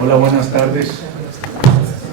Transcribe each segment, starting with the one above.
Hola, buenas tardes.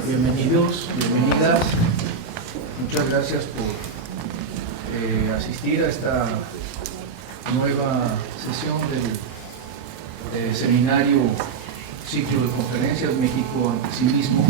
Bienvenidos, bienvenidas. Muchas gracias por asistir a esta nueva sesión del seminario ciclo de conferencias México ante sí mismo,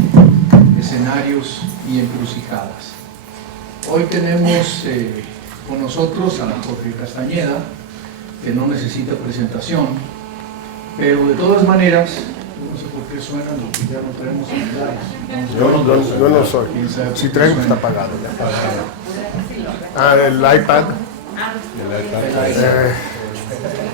escenarios y encrucijadas. Hoy tenemos con nosotros a Jorge Castañeda, que no necesita presentación, pero de todas maneras, no sé por qué suena lo que ya no traemos en el Yo no soy. Si traigo está apagado. El iPad.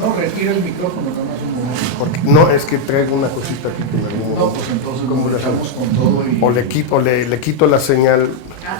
No, retira el micrófono, nada más un momento. Porque, no, es que traigo una cosita aquí que me No, pues entonces nos dejamos con todo y... O le quito la señal.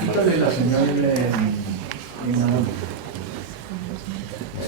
Quítale la señal en audio.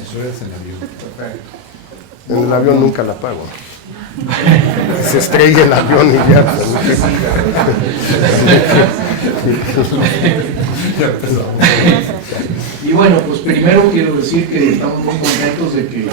Eso es el avión. Perfecto. En el avión nunca la apago. Se estrella el avión y ya. Y bueno, pues primero quiero decir que estamos muy contentos de que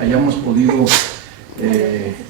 hayamos podido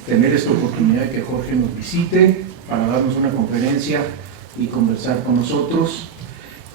tener esta oportunidad de que Jorge nos visite para darnos una conferencia y conversar con nosotros.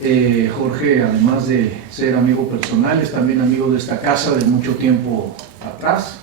Jorge, además de ser amigo personal, es también amigo de esta casa de mucho tiempo atrás.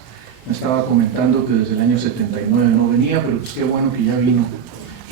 Me estaba comentando que desde el año 79 no venía, pero pues qué bueno que ya vino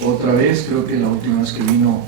otra vez. Creo que la última vez que vino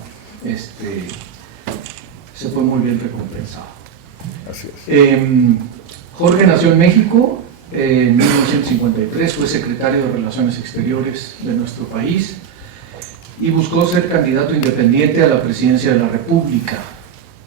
se fue muy bien recompensado. Así es. Jorge nació en México en 1953, fue secretario de Relaciones Exteriores de nuestro país y buscó ser candidato independiente a la presidencia de la República.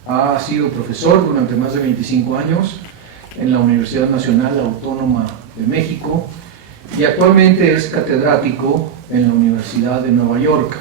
Ha sido profesor durante más de 25 años en la Universidad Nacional Autónoma de México y actualmente es catedrático en la Universidad de Nueva York.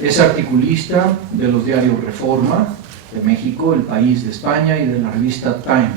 Es articulista de los diarios Reforma de México, El País de España y de la revista Time.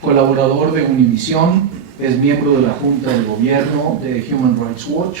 Colaborador de Univisión, es miembro de la Junta de Gobierno de Human Rights Watch,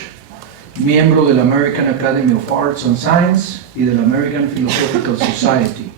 miembro de la American Academy of Arts and Science y de la American Philosophical Society.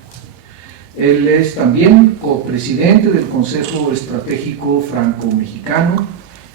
Él es también copresidente del Consejo Estratégico Franco-Mexicano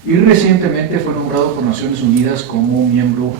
y recientemente fue nombrado por Naciones Unidas como miembro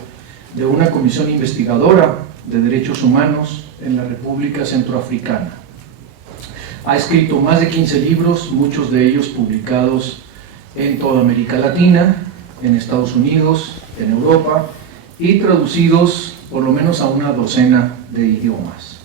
de una comisión investigadora de derechos humanos en la República Centroafricana. Ha escrito más de 15 libros, muchos de ellos publicados en toda América Latina, en Estados Unidos, en Europa y traducidos por lo menos a una docena de idiomas.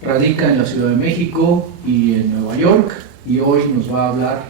Radica en la Ciudad de México y en Nueva York y hoy nos va a hablar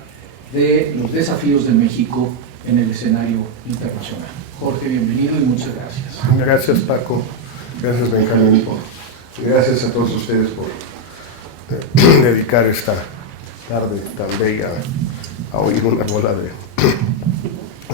de los desafíos de México en el escenario internacional. Jorge, bienvenido y muchas gracias. Gracias, Paco. Gracias, Benjamín. Gracias a todos ustedes por dedicar esta tarde tan bella a oír una bola de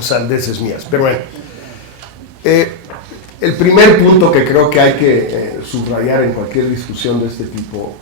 sandeces mías. Pero bueno, el primer punto que creo que hay que subrayar en cualquier discusión de este tipo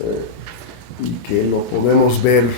y que lo podemos ver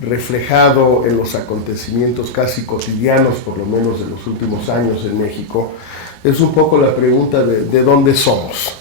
reflejado en los acontecimientos casi cotidianos, por lo menos de los últimos años en México, es un poco la pregunta de dónde somos.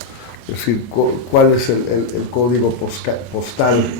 Es decir, cuál es el código postal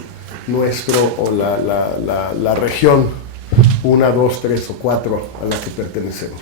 nuestro o la región 1, 2, 3 o 4 a la que pertenecemos.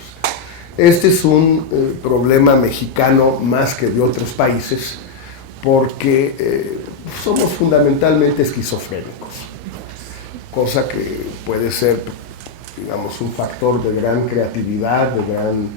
Este es un problema mexicano más que de otros países porque somos fundamentalmente esquizofrénicos, cosa que puede ser, digamos, un factor de gran creatividad, de gran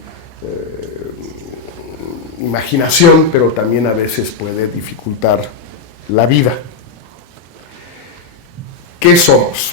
imaginación, pero también a veces puede dificultar la vida. ¿Qué somos?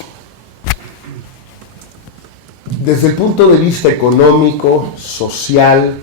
Desde el punto de vista económico, social,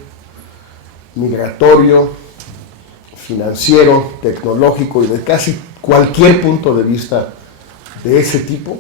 migratorio, financiero, tecnológico y de casi cualquier punto de vista de ese tipo,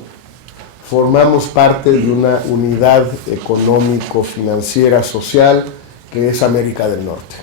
formamos parte de una unidad económico-financiera social que es América del Norte.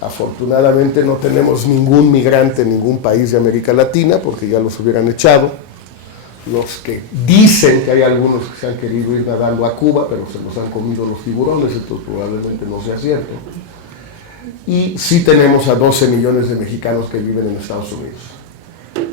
Afortunadamente no tenemos ningún migrante en ningún país de América Latina, porque ya los hubieran echado. Los que dicen que hay algunos que se han querido ir nadando a Cuba, pero se los han comido los tiburones, entonces probablemente no sea cierto. Y sí tenemos a 12 millones de mexicanos que viven en Estados Unidos.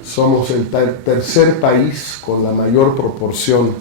Somos el tercer país con la mayor proporción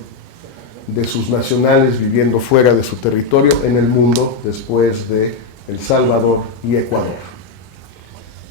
de sus nacionales viviendo fuera de su territorio en el mundo después de El Salvador y Ecuador.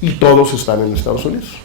Y todos están en Estados Unidos.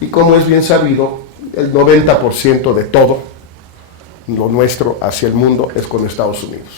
Y como es bien sabido, el 90% de todo lo nuestro hacia el mundo es con Estados Unidos.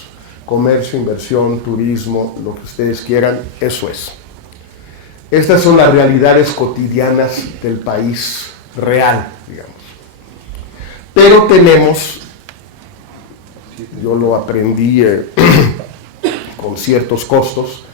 Comercio, inversión, turismo, lo que ustedes quieran, eso es. Estas son las realidades cotidianas del país real, digamos. Pero tenemos, yo lo aprendí con ciertos costos,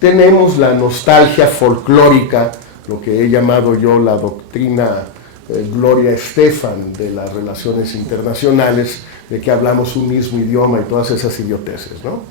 tenemos la nostalgia folclórica, lo que he llamado yo la doctrina Gloria Estefan de las relaciones internacionales, de que hablamos un mismo idioma y todas esas idioteces, ¿no?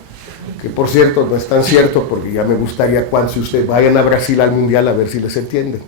Que por cierto no es tan cierto, porque ya me gustaría cuando si ustedes vayan a Brasil al Mundial a ver si les entienden,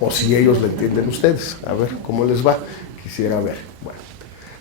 o si ellos le entienden ustedes, a ver cómo les va, quisiera ver. Bueno,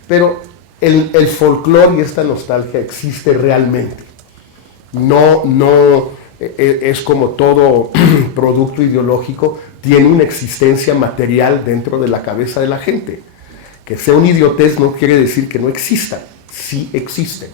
pero el folclore y esta nostalgia existe realmente, no es como todo producto ideológico, tiene una existencia material dentro de la cabeza de la gente. Que sea una idiotez no quiere decir que no existan, sí existen.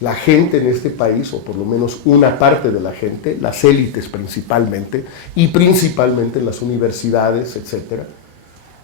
La gente en este país, o por lo menos una parte de la gente, las élites principalmente, y principalmente en las universidades, etcétera,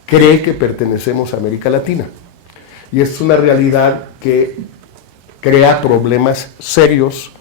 cree que pertenecemos a América Latina. Y es una realidad que crea problemas serios,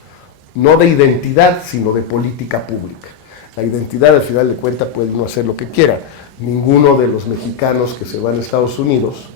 no de identidad, sino de política pública. La identidad, al final de cuentas, puede uno hacer lo que quiera. Ninguno de los mexicanos que se van a Estados Unidos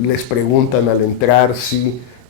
les preguntan al entrar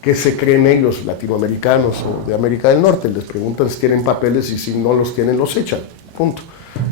qué se creen ellos, latinoamericanos o de América del Norte. Les preguntan si tienen papeles y si no los tienen, los echan. Punto.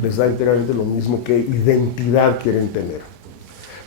Les da enteramente lo mismo que identidad quieren tener.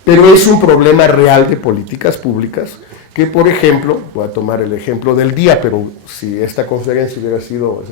Pero es un problema real de políticas públicas que, por ejemplo, voy a tomar el ejemplo del día, pero si esta conferencia hubiera sido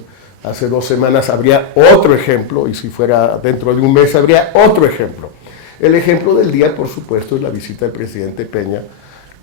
hace 2 semanas, habría otro ejemplo, y si fuera dentro de un mes, habría otro ejemplo. El ejemplo del día, por supuesto, es la visita del presidente Peña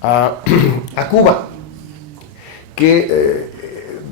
a Cuba, que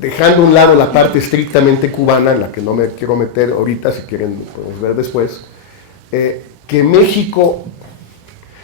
dejando a un lado la parte estrictamente cubana, en la que no me quiero meter ahorita, si quieren podemos ver después, que México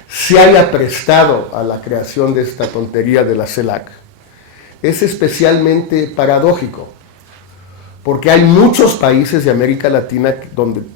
se haya prestado a la creación de esta tontería de la CELAC, es especialmente paradójico, porque hay muchos países de América Latina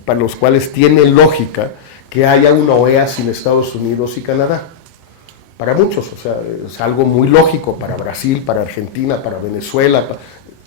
para los cuales tiene lógica que haya una OEA sin Estados Unidos y Canadá. Para muchos, o sea, es algo muy lógico, para Brasil, para Argentina, para Venezuela,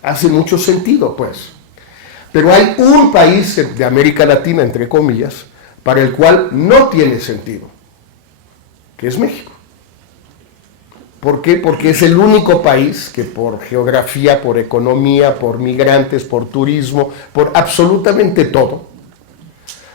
hace mucho sentido, pues. Pero hay un país de América Latina, entre comillas, para el cual no tiene sentido, que es México. ¿Por qué? Porque es el único país que por geografía, por economía, por migrantes, por turismo, por absolutamente todo,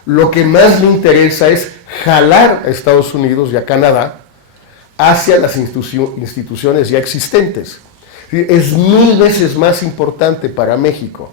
lo que más le interesa es jalar a Estados Unidos y a Canadá hacia las instituciones ya existentes. Es 1000 veces más importante para México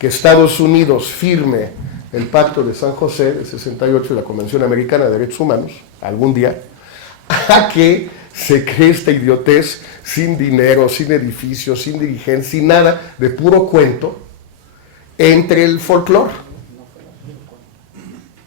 que Estados Unidos firme el Pacto de San José del 68 y la Convención Americana de Derechos Humanos, algún día, a que se cree esta idiotez sin dinero, sin edificios, sin dirigencia, sin nada, de puro cuento, entre el folclore.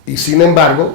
Y sin embargo,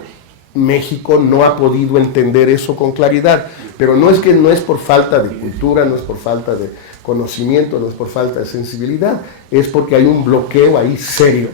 México no ha podido entender eso con claridad, pero no es por falta de cultura, no es por falta de conocimiento, no es por falta de sensibilidad, es porque hay un bloqueo ahí serio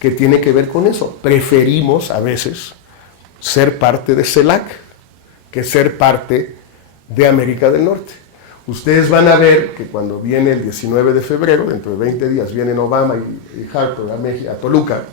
que tiene que ver con eso. Preferimos a veces ser parte de CELAC que ser parte de América del Norte. Ustedes van a ver que cuando viene el 19 de febrero, dentro de 20 días, vienen Obama y Harper a México, a Toluca,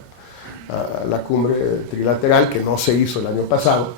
a la cumbre trilateral, que no se hizo el año pasado,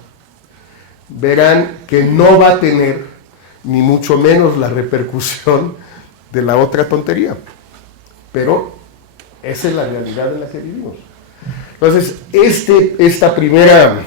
verán que no va a tener ni mucho menos la repercusión de la otra tontería. Pero esa es la realidad en la que vivimos. Entonces, esta primera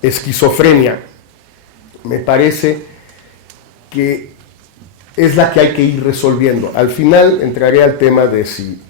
esquizofrenia me parece que es la que hay que ir resolviendo. Al final entraré al tema de si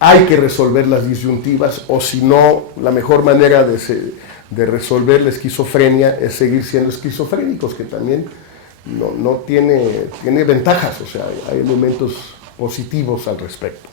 hay que resolver las disyuntivas o si no, la mejor manera de resolver la esquizofrenia es seguir siendo esquizofrénicos, que también no tiene ventajas, o sea, hay elementos positivos al respecto.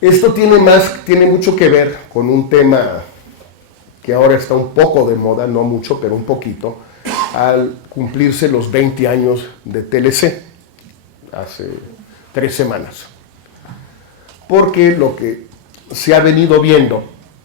Esto tiene mucho que ver con un tema que ahora está un poco de moda, no mucho, pero un poquito, al cumplirse los 20 años de TLC, hace 3 semanas. Porque lo que se ha venido viendo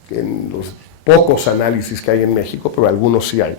en los pocos análisis que hay en México, pero algunos sí hay,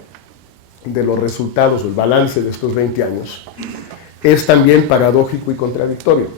de los resultados, el balance de estos 20 años, es también paradójico y contradictorio.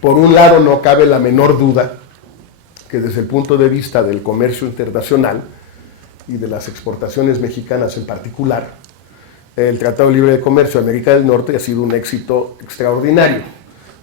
Por un lado, no cabe la menor duda que desde el punto de vista del comercio internacional y de las exportaciones mexicanas en particular, el Tratado Libre de Comercio de América del Norte ha sido un éxito extraordinario.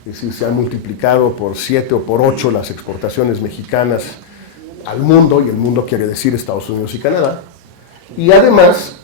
Es decir, se han multiplicado por 7 o por 8 las exportaciones mexicanas al mundo, y el mundo quiere decir Estados Unidos y Canadá, y además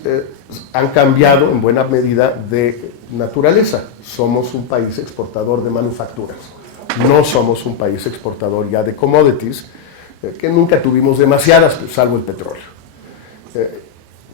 han cambiado en buena medida de naturaleza. Somos un país exportador de manufacturas, no somos un país exportador ya de commodities, que nunca tuvimos demasiadas, salvo el petróleo.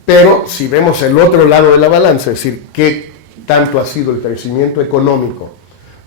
Pero si vemos el otro lado de la balanza, es decir, qué tanto ha sido el crecimiento económico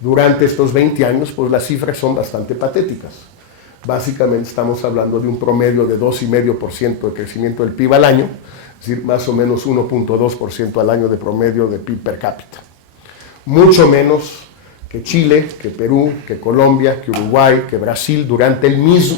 durante estos 20 años, pues las cifras son bastante patéticas. Básicamente estamos hablando de un promedio de 2,5% de crecimiento del PIB al año, es decir, más o menos 1,2% al año de promedio de PIB per cápita. Mucho menos que Chile, que Perú, que Colombia, que Uruguay, que Brasil durante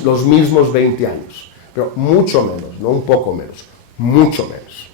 los mismos 20 años. Pero mucho menos, no un poco menos, mucho menos.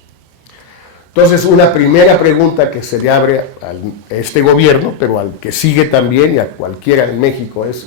Entonces, una primera pregunta que se le abre a este gobierno, pero al que sigue también y a cualquiera en México es,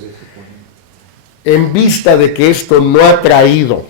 en vista de que esto no ha traído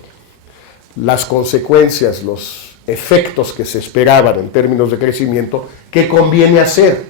las consecuencias, los efectos que se esperaban en términos de crecimiento, ¿qué conviene hacer?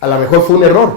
A lo mejor fue un error.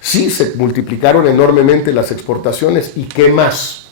Sí, se multiplicaron enormemente las exportaciones, ¿y qué más?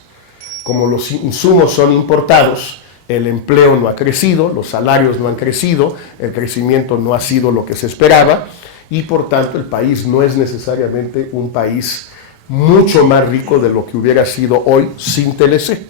Como los insumos son importados, el empleo no ha crecido, los salarios no han crecido, el crecimiento no ha sido lo que se esperaba, y por tanto el país no es necesariamente un país mucho más rico de lo que hubiera sido hoy sin TLC.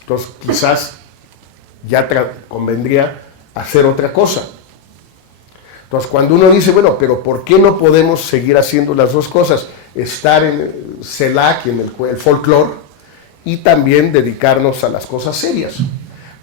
Entonces quizás ya convendría hacer otra cosa. Entonces cuando uno dice, bueno, pero ¿por qué no podemos seguir haciendo las dos cosas? Estar en el CELAC y en el folclore y también dedicarnos a las cosas serias.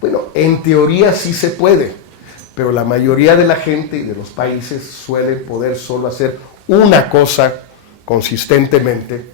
Bueno, en teoría sí se puede, pero la mayoría de la gente y de los países suelen poder solo hacer una cosa consistentemente,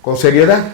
con seriedad.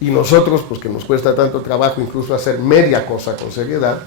Y nosotros, pues que nos cuesta tanto trabajo incluso hacer media cosa con seriedad,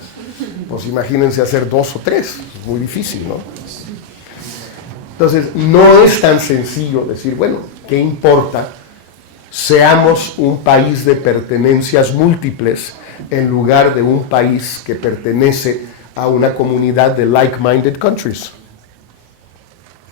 pues imagínense hacer 2 o 3, es muy difícil, ¿no? Entonces, no es tan sencillo decir, bueno, ¿qué importa? Seamos un país de pertenencias múltiples en lugar de un país que pertenece a una comunidad de like-minded countries.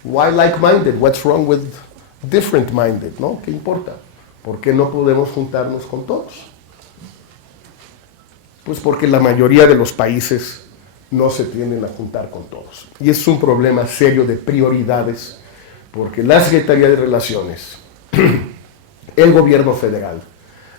Why like-minded? What's wrong with different-minded? ¿No? ¿Qué importa? ¿Por qué no podemos juntarnos con todos? Pues porque la mayoría de los países no se tienden a juntar con todos. Y es un problema serio de prioridades, porque la Secretaría de Relaciones, el gobierno federal,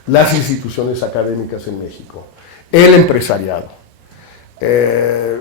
las instituciones académicas en México, el empresariado,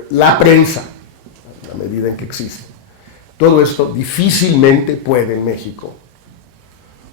la prensa, a la medida en que existe, todo esto difícilmente puede en México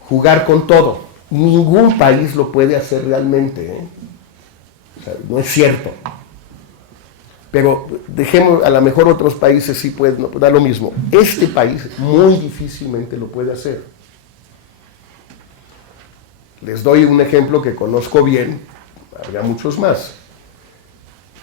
jugar con todo. Ningún país lo puede hacer realmente, ¿eh? O sea, no es cierto. Pero dejemos, a lo mejor otros países sí pueden, no, da lo mismo. Este país muy difícilmente lo puede hacer. Les doy un ejemplo que conozco bien, habría muchos más.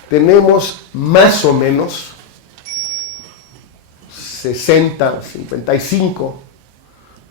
Tenemos más o menos 60, 55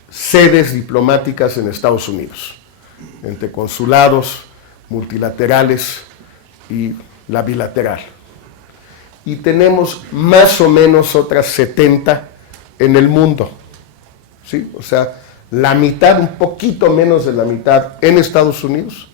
sedes diplomáticas en Estados Unidos, entre consulados, multilaterales y la bilateral. Y tenemos más o menos otras 70 en el mundo, ¿sí? O sea, la mitad, un poquito menos de la mitad en Estados Unidos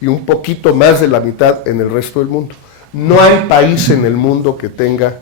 y un poquito más de la mitad en el resto del mundo. No hay país en el mundo que tenga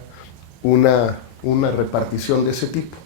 una repartición de ese tipo.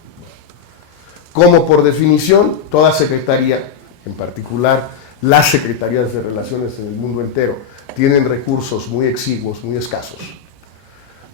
Como por definición, toda secretaría, en particular las secretarías de relaciones en el mundo entero, tienen recursos muy exiguos, muy escasos.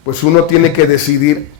Pues uno tiene que decidir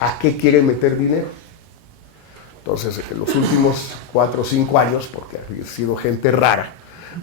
a qué quiere meter dinero. Entonces, en los últimos 4 o 5 años, porque ha sido gente rara,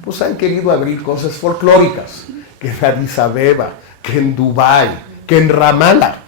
pues han querido abrir cosas folclóricas, que en Addis Abeba, que en Dubái, que en Ramallah.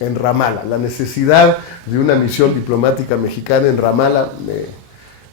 En Ramallah, la necesidad de una misión diplomática mexicana en Ramallah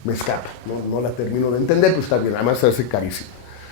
me escapa, no la termino de entender, pues está bien, además se hace carísimo.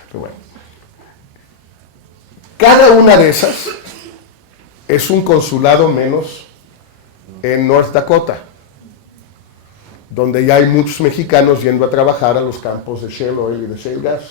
Pero bueno, cada una de esas es un consulado menos en North Dakota, donde ya hay muchos mexicanos yendo a trabajar a los campos de shale oil y de shale gas.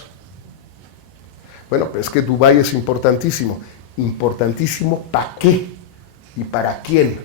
Bueno, pues es que Dubái es importantísimo. ¿Importantísimo para qué? ¿Y para quién?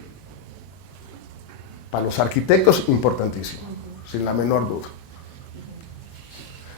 Para los arquitectos, importantísimo, sin la menor duda.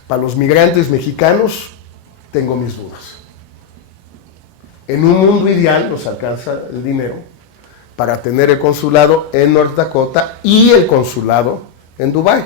Para los migrantes mexicanos, tengo mis dudas. En un mundo ideal nos alcanza el dinero para tener el consulado en North Dakota y el consulado en Dubái.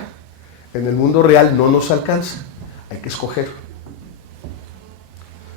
En el mundo real no nos alcanza, hay que escoger.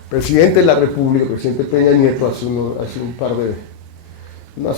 Presidente de la República, el presidente Peña Nieto, hace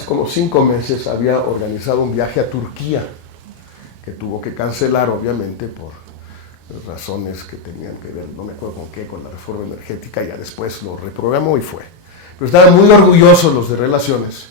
como 5 meses había organizado un viaje a Turquía, que tuvo que cancelar obviamente por razones que tenían que ver, no me acuerdo con qué, con la reforma energética, y ya después lo reprogramó y fue. Pero estaban muy orgullosos los de Relaciones,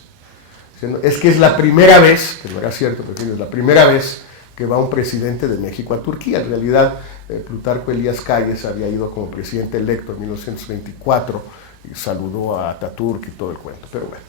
diciendo, es que es la primera vez, que no era cierto, pero es la primera vez que va un presidente de México a Turquía. En realidad, Plutarco Elías Calles había ido como presidente electo en 1924 y saludó a Ataturk y todo el cuento, pero bueno,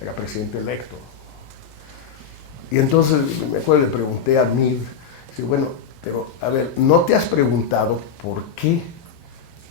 era presidente electo. Y entonces, me acuerdo, le pregunté a Mid, dice, bueno, pero a ver, ¿no te has preguntado por qué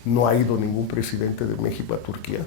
no ha ido ningún presidente de México a Turquía?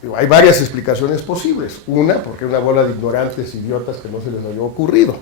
Digo, hay varias explicaciones posibles. Una, porque una bola de ignorantes, idiotas que no se les había ocurrido,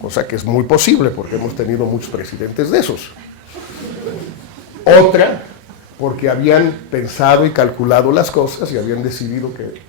cosa que es muy posible porque hemos tenido muchos presidentes de esos. Otra, porque habían pensado y calculado las cosas y habían decidido que...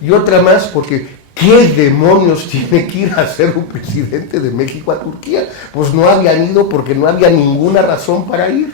Y otra más, porque ¿qué demonios tiene que ir a hacer un presidente de México a Turquía? Pues no habían ido porque no había ninguna razón para ir.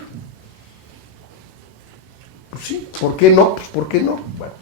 Pues sí, ¿por qué no? Pues ¿por qué no? Bueno.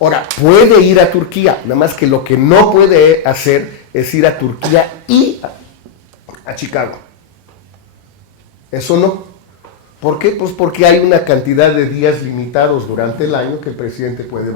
Ahora, puede ir a Turquía, nada más que lo que no puede hacer es ir a Turquía y a Chicago. Eso no. ¿Por qué? Pues porque hay una cantidad de días limitados durante el año que el presidente puede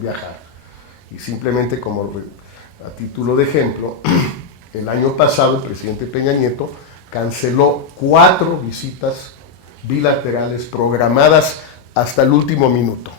viajar. Y simplemente como a título de ejemplo, el año pasado el presidente Peña Nieto canceló 4 visitas bilaterales programadas hasta el último minuto.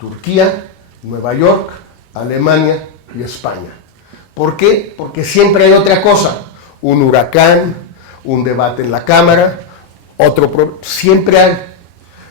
Turquía, Nueva York, Alemania y España. ¿Por qué? Porque siempre hay otra cosa, un huracán, un debate en la Cámara, otro problema, siempre hay.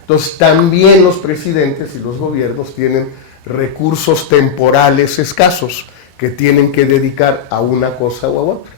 Entonces también los presidentes y los gobiernos tienen recursos temporales escasos que tienen que dedicar a una cosa o a otra.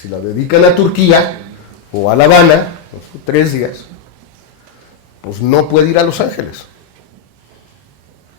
Si la dedican a Turquía o a La Habana, 3 días, pues no puede ir a Los Ángeles,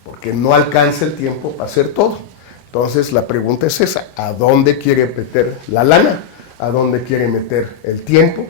porque no alcanza el tiempo para hacer todo. Entonces la pregunta es esa, ¿a dónde quiere meter la lana? ¿A dónde quiere meter el tiempo?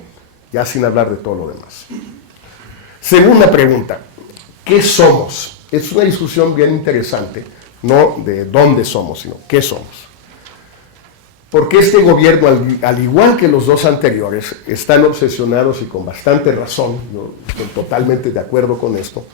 Ya sin hablar de todo lo demás. Segunda pregunta, ¿qué somos? Es una discusión bien interesante, no de dónde somos, sino qué somos. Porque este gobierno, al igual que los 2 anteriores, están obsesionados y con bastante razón, yo estoy totalmente de acuerdo con esto,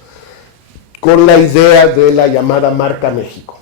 con la idea de la llamada marca México.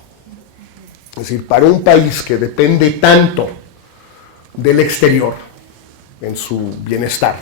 Es decir, para un país que depende tanto del exterior en su bienestar,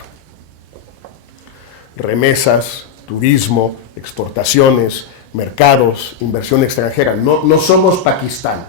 remesas, turismo, exportaciones, mercados, inversión extranjera, no somos Pakistán.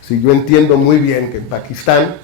Si yo entiendo muy bien que en Pakistán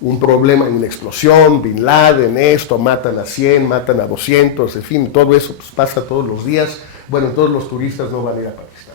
un problema, una explosión, Bin Laden, esto, matan a 100, matan a 200, en fin, todo eso pues, pasa todos los días. Bueno, todos los turistas no van a ir a Pakistán.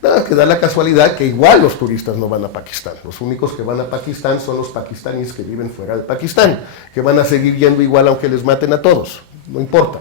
Nada, que da la casualidad que igual los turistas no van a Pakistán. Los únicos que van a Pakistán son los pakistaníes que viven fuera de Pakistán, que van a seguir yendo igual aunque les maten a todos, no importa.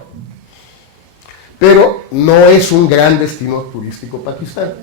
Pero no es un gran destino turístico Pakistán.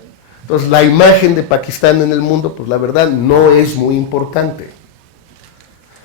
Entonces la imagen de Pakistán en el mundo, pues la verdad no es muy importante.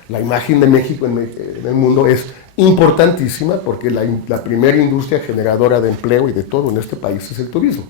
La imagen de México en el mundo es importantísima porque la primera industria generadora de empleo y de todo en este país es el turismo.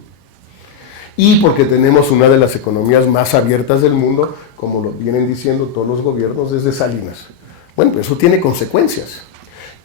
Y porque tenemos una de las economías más abiertas del mundo, como lo vienen diciendo todos los gobiernos desde Salinas. Bueno, pues eso tiene consecuencias.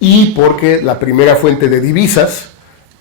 y porque la primera fuente de divisas,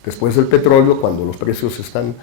después del petróleo, cuando los precios están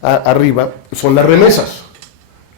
arriba, son las remesas.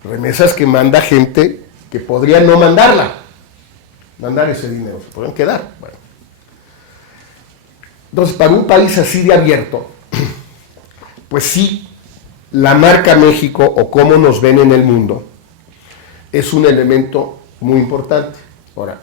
Remesas que manda gente que podría no mandar ese dinero, se pueden quedar. Bueno. Entonces, para un país así de abierto, pues sí, la marca México o cómo nos ven en el mundo es un elemento muy importante. Ahora,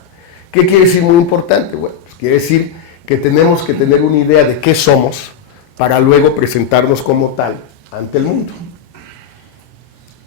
¿qué quiere decir muy importante? Bueno, pues quiere decir que tenemos que tener una idea de qué somos para luego presentarnos como tal ante el mundo.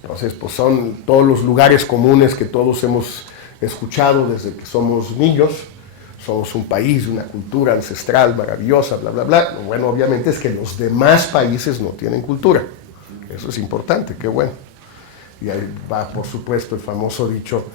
Entonces, pues son todos los lugares comunes que todos hemos escuchado desde que somos niños. Somos un país, una cultura ancestral maravillosa, bla, bla, bla. Lo bueno, obviamente, es que los demás países no tienen cultura. Eso es importante, qué bueno. Y ahí va, por supuesto, el famoso dicho,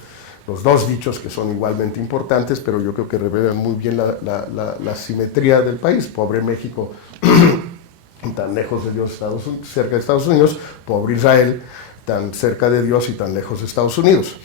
los dos dichos que son igualmente importantes, pero yo creo que revelan muy bien la simetría del país. Pobre México, tan lejos de Dios, cerca de Estados Unidos. Pobre Israel, tan cerca de Dios y tan lejos de Estados Unidos.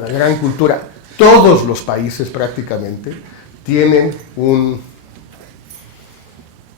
La gran cultura. Todos los países prácticamente tienen un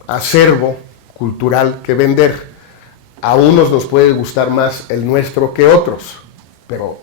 acervo cultural que vender. A unos nos puede gustar más el nuestro que otros, pero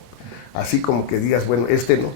así como que digas, bueno, este no.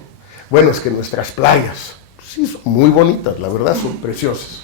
Bueno, es que nuestras playas, sí, son muy bonitas, la verdad, son preciosas.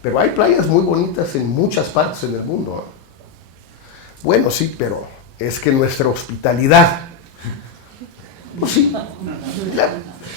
Pero hay playas muy bonitas en muchas partes del mundo. Bueno, sí, pero es que nuestra hospitalidad, pues sí,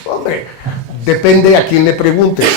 hombre, depende a quién le preguntes.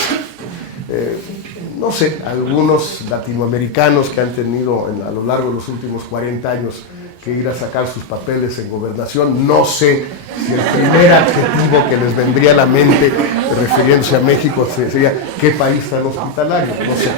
No sé, algunos latinoamericanos que han tenido a lo largo de los últimos 40 años que ir a sacar sus papeles en gobernación, no sé si el primer adjetivo que les vendría a la mente refiriéndose a México sería ¿qué país tan hospitalario? No sé,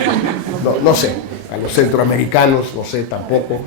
no sé, a los centroamericanos, no sé tampoco,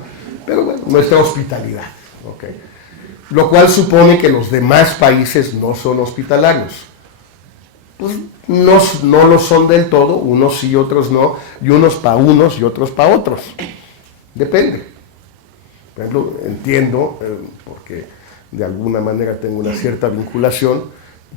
pero bueno, nuestra hospitalidad, okay. Lo cual supone que los demás países no son hospitalarios. Pues no lo son del todo, unos sí, otros no, y unos para unos y otros para otros. Depende. Por ejemplo, entiendo, porque de alguna manera tengo una cierta vinculación,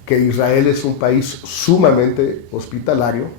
que Israel es un país sumamente hospitalario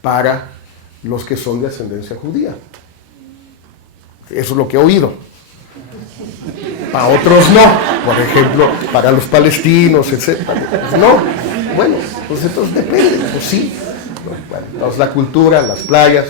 para los que son de ascendencia judía. Eso es lo que he oído. Para otros no, por ejemplo, para los palestinos, etc. No, bueno, pues entonces depende, pues sí. Bueno, entonces la cultura, las playas,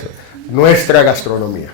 nuestra gastronomía.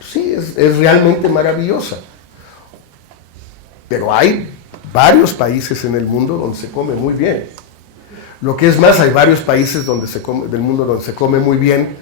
Sí, es realmente maravillosa. Pero hay varios países en el mundo donde se come muy bien. Lo que es más, hay varios países del mundo donde se come muy bien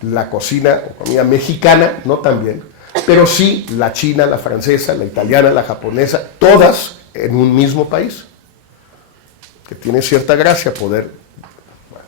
la cocina o comida mexicana, no tan bien, pero sí la china, la francesa, la italiana, la japonesa, todas en un mismo país, que tiene cierta gracia poder. Bueno.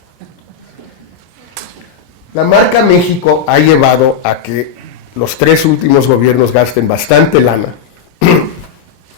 La marca México ha llevado a que los 3 últimos gobiernos gasten bastante lana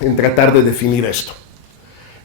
en tratar de definir esto.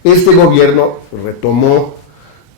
Este gobierno retomó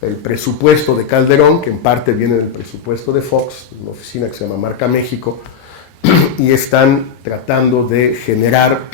el presupuesto de Calderón, que en parte viene del presupuesto de Fox, una oficina que se llama Marca México, y están tratando de generar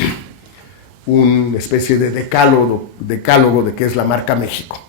una especie de decálogo de qué es la marca México.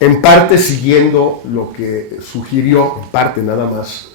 En parte siguiendo lo que sugirió, en parte nada más,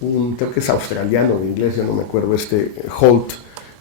creo que es australiano o inglés, ya no me acuerdo, Holt,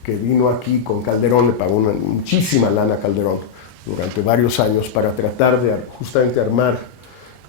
que vino aquí con Calderón, le pagó muchísima lana a Calderón durante varios años para tratar de justamente armar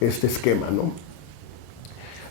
este esquema, ¿no?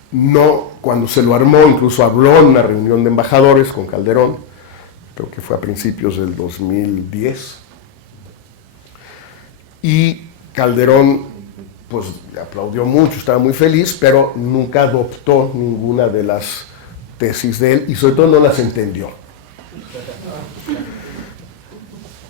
No, cuando se lo armó, incluso habló en una reunión de embajadores con Calderón, creo que fue a principios del 2010, y Calderón pues aplaudió mucho, estaba muy feliz, pero nunca adoptó ninguna de las tesis de él y sobre todo no las entendió.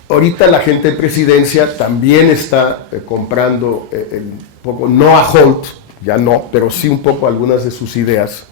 Ahorita la gente de presidencia también está comprando un poco, no a Holt, ya no, pero sí un poco algunas de sus ideas.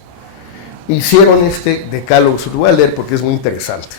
Hicieron este decálogo, se lo voy a leer porque es muy interesante.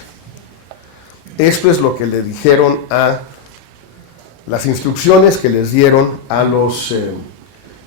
Esto es lo que le dijeron las instrucciones que les dieron a los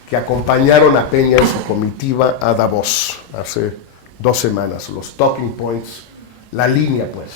que acompañaron a Peña en su comitiva a Davos hace 2 semanas, los talking points, la línea pues.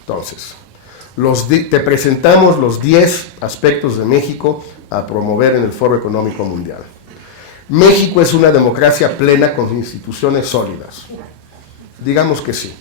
Entonces, Te presentamos los 10 aspectos de México a promover en el Foro Económico Mundial. México es una democracia plena con instituciones sólidas. Digamos que sí.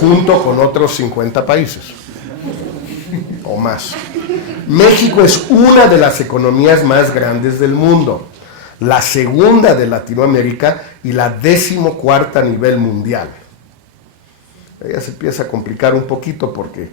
Junto con otros 50 países. O más. México es una de las economías más grandes del mundo. La segunda de Latinoamérica y la 14ª a nivel mundial. Ya se empieza a complicar un poquito porque,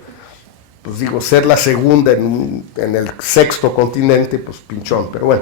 pues digo, ser la segunda en el 6º continente, pues pinchón, pero bueno.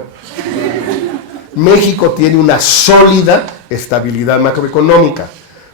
México tiene una sólida estabilidad macroeconómica.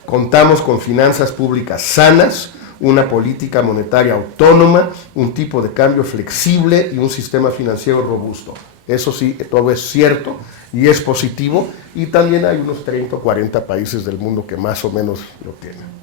Contamos con finanzas públicas sanas, una política monetaria autónoma, un tipo de cambio flexible y un sistema financiero robusto. Eso sí, todo es cierto y es positivo, y también hay unos 30 o 40 países del mundo que más o menos lo tienen.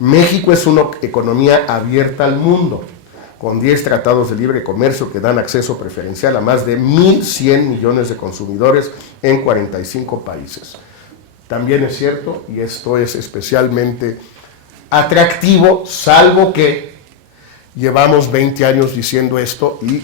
México es una economía abierta al mundo, con 10 tratados de libre comercio que dan acceso preferencial a más de 1.100 millones de consumidores en 45 países. También es cierto, y esto es especialmente atractivo, salvo que llevamos 20 años diciendo esto y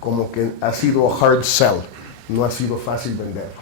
como que ha sido hard sell, no ha sido fácil vender.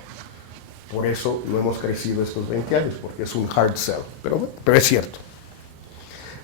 Por eso no hemos crecido estos 20 años, porque es un hard sell, pero es cierto.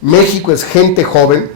México es gente joven,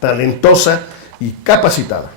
talentosa y capacitada.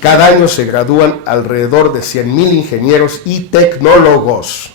Cada año se gradúan alrededor de 100,000 ingenieros y tecnólogos.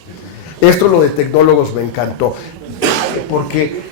Esto, lo de tecnólogos, me encantó, porque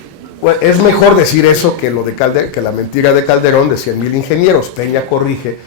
es mejor decir eso que lo de que la mentira de Calderón de 100,000 ingenieros. Peña corrige,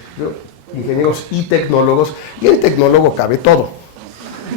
ingenieros y tecnólogos, y en tecnólogo cabe todo.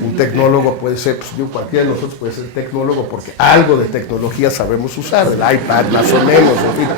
Un tecnólogo puede ser, pues, cualquiera de nosotros puede ser tecnólogo porque algo de tecnología sabemos usar, el iPad más o menos, en fin.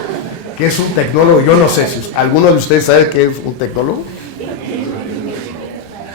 ¿Qué es un tecnólogo? Yo no sé, si alguno de ustedes sabe qué es un tecnólogo.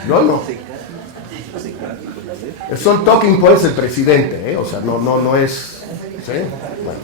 Yo no. Son talking points del presidente, o sea, no es... ¿sí? Bueno.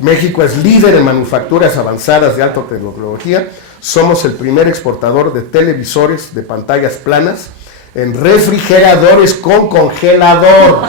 México es líder en manufacturas avanzadas de alta tecnología. Somos el primer exportador de televisores de pantallas planas en refrigeradores con congelador.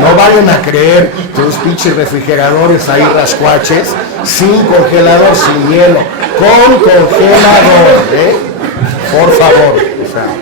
No vayan a creer que los pinches refrigeradores ahí rascuaches, sin congelador, sin hielo, con congelador, por favor. O sea,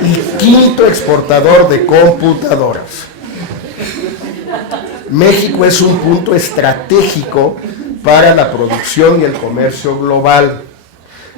y quinto exportador de computadoras. México es un punto estratégico para la producción y el comercio global.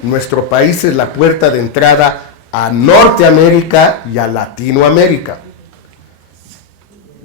Nuestro país es la puerta de entrada a Norteamérica y a Latinoamérica.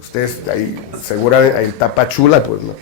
Ustedes ahí, seguramente, ahí Tapachula, pues no,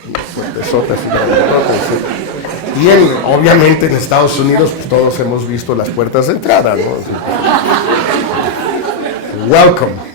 y obviamente en Estados Unidos, pues, todos hemos visto las puertas de entrada, ¿no? Welcome.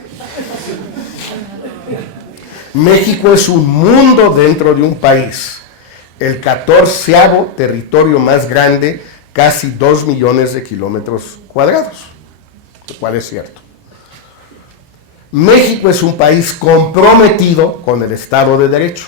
México es un mundo dentro de un país, el 14º territorio más grande, casi 2 millones de kilómetros cuadrados, lo cual es cierto. México es un país comprometido con el Estado de Derecho,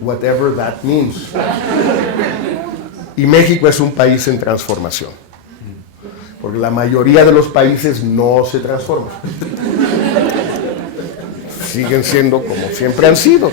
whatever that means. Y México es un país en transformación, porque la mayoría de los países no se transforman. Siguen siendo como siempre han sido.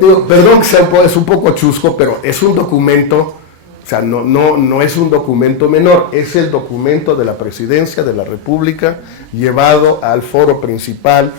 Digo, perdón que sea es un poco chusco, pero es un documento, o sea, no es un documento menor, es el documento de la Presidencia de la República llevado al foro principal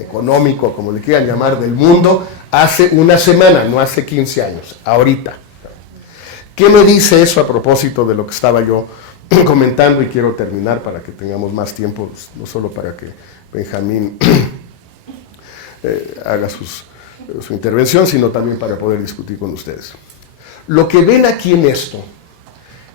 económico, como le quieran llamar, del mundo, hace una semana, no hace 15 años, ahorita. ¿Qué me dice eso a propósito de lo que estaba yo comentando? Y quiero terminar para que tengamos más tiempo, no solo para que Benjamín haga su intervención, sino también para poder discutir con ustedes. Lo que ven aquí en esto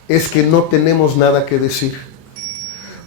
es que no tenemos nada que decir,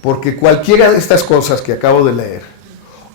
porque cualquiera de estas cosas que acabo de leer,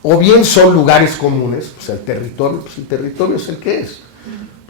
o bien son lugares comunes, o sea, el territorio, pues el territorio es el que es,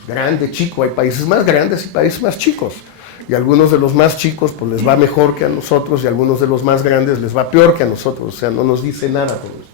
grande, chico, hay países más grandes y países más chicos, y a algunos de los más chicos pues les va mejor que a nosotros, y a algunos de los más grandes les va peor que a nosotros, o sea, no nos dice nada por eso.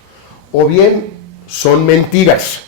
O bien son mentiras.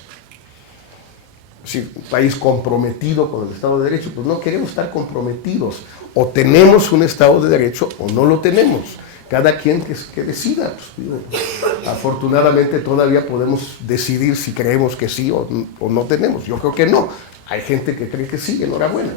Sí, un país comprometido con el Estado de Derecho, pues no queremos estar comprometidos, o tenemos un Estado de Derecho o no lo tenemos, cada quien que decida. Pues, afortunadamente todavía podemos decidir si creemos que sí o no tenemos. Yo creo que no. Hay gente que cree que sí, enhorabuena.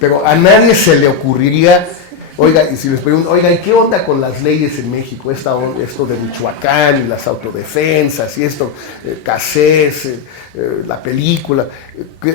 Pero a nadie se le ocurriría, oiga, y si les pregunto, oiga, ¿y qué onda con las leyes en México? Esto de Michoacán y las autodefensas y esto, Cassés, la película,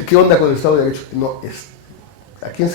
¿qué onda con el Estado de Derecho? No, ¿a quién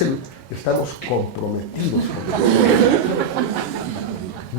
estamos comprometidos con el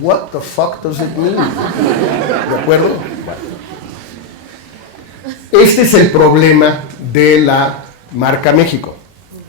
What the fuck does it mean? ¿De acuerdo? Este es el problema de la marca México.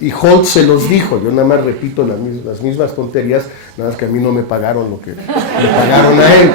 Y Holt se los dijo, yo nada más repito las mismas tonterías, nada más que a mí no me pagaron lo que le pagaron a él.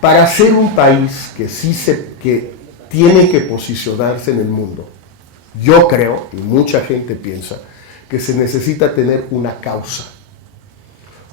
Para ser un país que tiene que posicionarse en el mundo, yo creo, y mucha gente piensa, que se necesita tener una causa,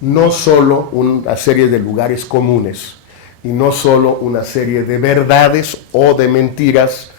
no solo una serie de lugares comunes, y no solo una serie de verdades o de mentiras,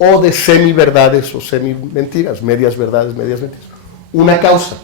o de semiverdades o semimentiras, medias verdades, medias mentiras. Una causa.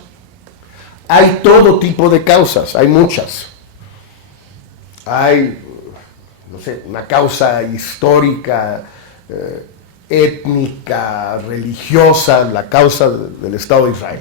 Hay todo tipo de causas, hay muchas. Hay, no sé, una causa histórica, étnica, religiosa, la causa del Estado de Israel.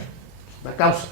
Una causa.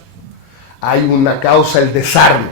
Hay una causa, el desarme.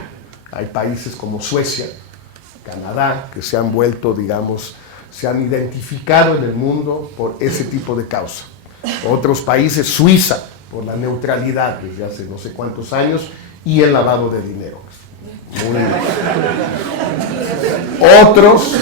Hay países como Suecia, Canadá, que se han vuelto, digamos, se han identificado en el mundo por ese tipo de causa. Otros países, Suiza, por la neutralidad desde hace no sé cuántos años, y el lavado de dinero. Otros,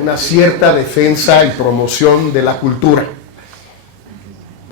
una cierta defensa y promoción de la cultura,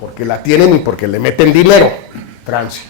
porque la tienen y porque le meten dinero, Francia.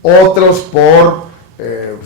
Otros por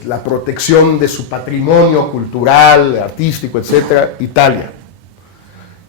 la protección de su patrimonio cultural, artístico, etcétera, Italia,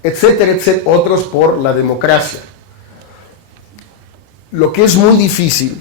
etcétera, etcétera, otros por la democracia. Lo que es muy difícil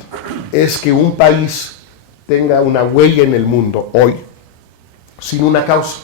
es que un país tenga una huella en el mundo hoy sin una causa.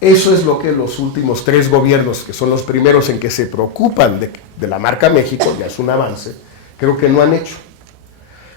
Eso es lo que los últimos 3 gobiernos, que son los primeros en que se preocupan de la marca México, ya es un avance, creo que no han hecho.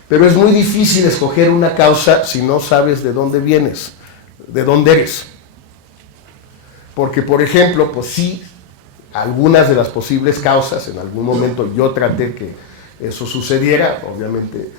Pero es muy difícil escoger una causa si no sabes de dónde vienes, de dónde eres. Porque, por ejemplo, pues sí, algunas de las posibles causas, en algún momento yo traté que eso sucediera, obviamente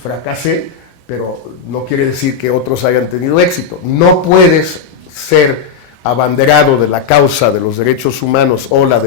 fracasé, pero no quiere decir que otros hayan tenido éxito. No puedes ser abanderado de la causa de los derechos humanos o la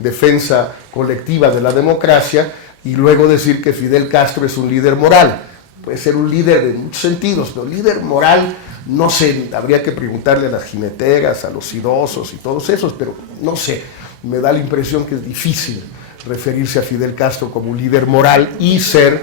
defensa colectiva de la democracia y luego decir que Fidel Castro es un líder moral. Puede ser un líder en muchos sentidos, pero líder moral, no sé, habría que preguntarle a las jineteras, a los idosos y todos esos, pero no sé, me da la impresión que es difícil referirse a Fidel Castro como un líder moral y ser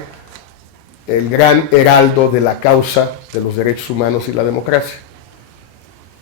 el gran heraldo de la causa de los derechos humanos y la democracia.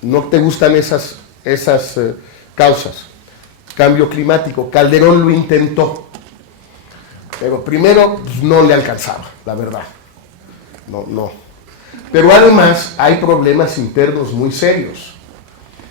¿No te gustan esas causas? Cambio climático, Calderón lo intentó. Pero primero pues, no le alcanzaba, la verdad. No. Pero además hay problemas internos muy serios.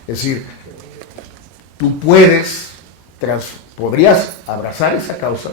Es decir, tú podrías abrazar esa causa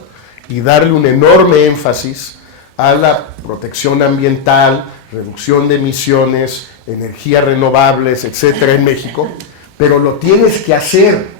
y darle un enorme énfasis a la protección ambiental, reducción de emisiones, energías renovables, etcétera, en México, pero lo tienes que hacer.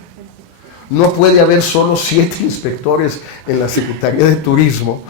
No puede haber solo 7 inspectores en la Secretaría de Turismo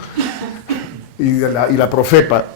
y la Profepa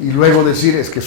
y luego decir es que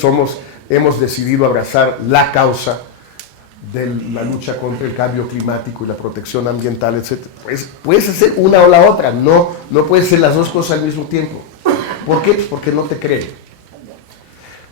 hemos decidido abrazar la causa de la lucha contra el cambio climático y la protección ambiental, etc. Pues puedes hacer una o la otra, no puedes hacer las dos cosas al mismo tiempo. ¿Por qué? Pues porque no te creen.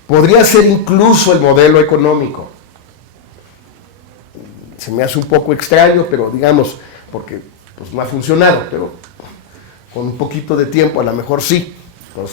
Podría ser incluso el modelo económico. Se me hace un poco extraño, pero digamos, porque pues, no ha funcionado, pero con un poquito de tiempo a lo mejor sí. Pues,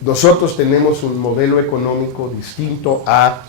nosotros tenemos un modelo económico distinto a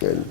el,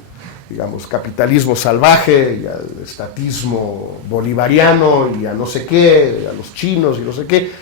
digamos, capitalismo salvaje y al estatismo bolivariano y a no sé qué, a los chinos y no sé qué.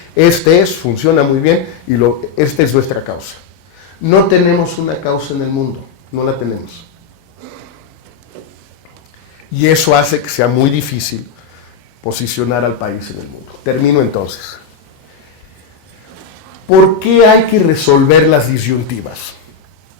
Funciona muy bien y esta es nuestra causa. No tenemos una causa en el mundo, no la tenemos. Y eso hace que sea muy difícil posicionar al país en el mundo. Termino entonces. ¿por qué hay que resolver las disyuntivas?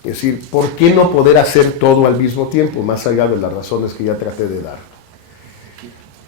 Es decir, ¿por qué no poder hacer todo al mismo tiempo, más allá de las razones que ya traté de dar?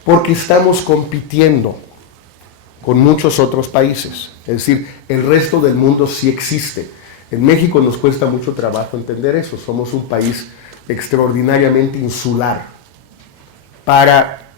Porque estamos compitiendo con muchos otros países. Es decir, el resto del mundo sí existe. En México nos cuesta mucho trabajo entender eso. Somos un país extraordinariamente insular para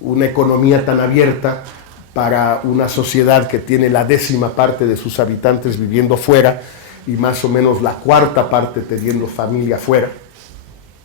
una economía tan abierta, para una sociedad que tiene la 10ª parte de sus habitantes viviendo fuera y más o menos la 4ª parte teniendo familia fuera.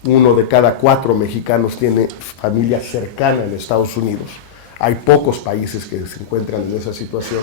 1 de cada 4 mexicanos tiene familia cercana en Estados Unidos. Hay pocos países que se encuentran en esa situación.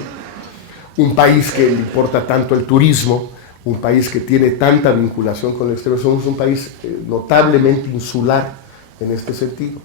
Un país que le importa tanto el turismo, un país que tiene tanta vinculación con el exterior. Somos un país notablemente insular en este sentido.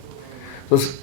Entonces,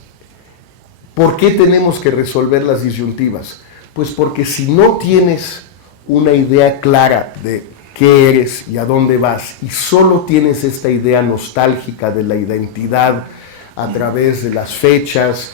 ¿por qué tenemos que resolver las disyuntivas? Pues porque si no tienes una idea clara de qué eres y a dónde vas, y solo tienes esta idea nostálgica de la identidad a través de las fechas,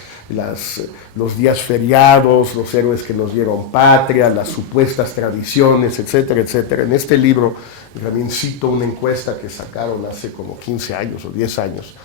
los días feriados, los héroes que nos dieron patria, las supuestas tradiciones, etcétera, etcétera. En este libro también cito una encuesta que sacaron hace como 15 años o 10 años,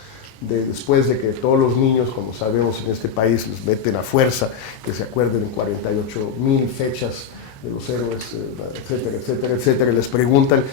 después de que todos los niños, como sabemos en este país, les meten a fuerza que se acuerden en 48,000 fechas de los héroes, etcétera, etcétera, etcétera. Les preguntan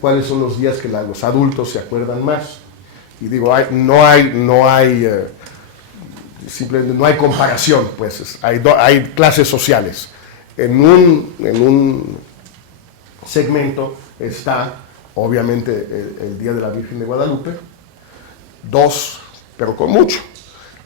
cuáles son los días que los adultos se acuerdan más. Y digo, simplemente no hay comparación, pues hay clases sociales. En un segmento está, obviamente, el Día de la Virgen de Guadalupe, 2, pero con mucho,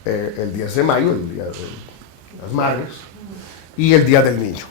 el 10 de mayo, el Día de las Madres, y el Día del Niño.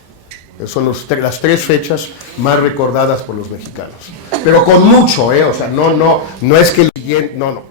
Son las 3 fechas más recordadas por los mexicanos. Pero con mucho, o sea, no es que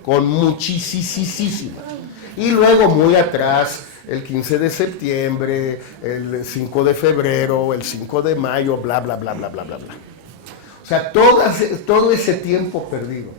con muchísima. Y luego muy atrás, el 15 de septiembre, el 5 de febrero, el 5 de mayo, bla, bla, bla, bla, bla, bla, bla. O sea, todo ese tiempo perdido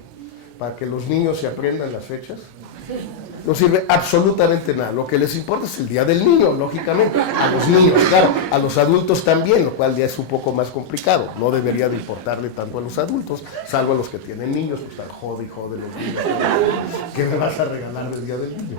para que los niños se aprendan las fechas, no sirve absolutamente nada. Lo que les importa es el Día del Niño, lógicamente, a los niños, claro, a los adultos también, lo cual ya es un poco más complicado. No debería de importarle tanto a los adultos, salvo a los que tienen niños, pues están jode y jode los niños. ¿Qué me vas a regalar del Día del Niño?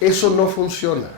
Eso no funciona.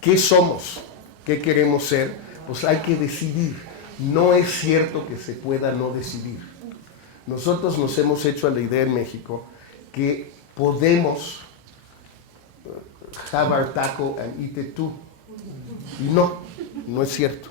¿Qué somos? ¿Qué queremos ser? Pues hay que decidir. No es cierto que se pueda no decidir. Nosotros nos hemos hecho a la idea en México que podemos have our taco and eat it too. Y no es cierto.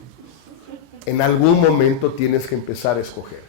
En algún momento tienes que empezar a escoger.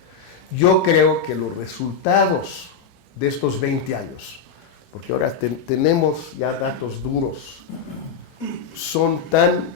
Yo creo que los resultados de estos 20 años, porque ahora tenemos ya datos duros, son tan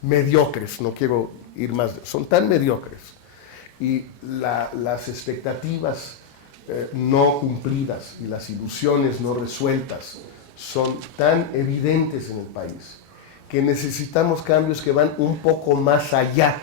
mediocres, no quiero ir más, son tan mediocres, y las expectativas no cumplidas y las ilusiones no resueltas son tan evidentes en el país que necesitamos cambios que van un poco más allá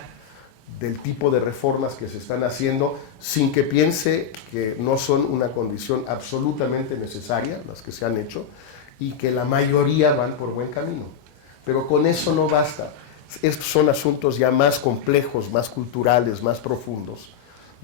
del tipo de reformas que se están haciendo, sin que piense que no son una condición absolutamente necesaria las que se han hecho y que la mayoría van por buen camino. Pero con eso no basta. Estos son asuntos ya más complejos, más culturales, más profundos,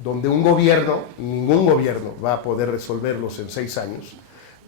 donde ningún gobierno va a poder resolverlos en 6 años,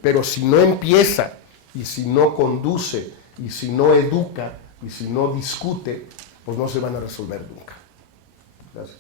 pero si no empieza, y si no conduce, y si no educa, y si no discute, pues no se van a resolver nunca. Gracias.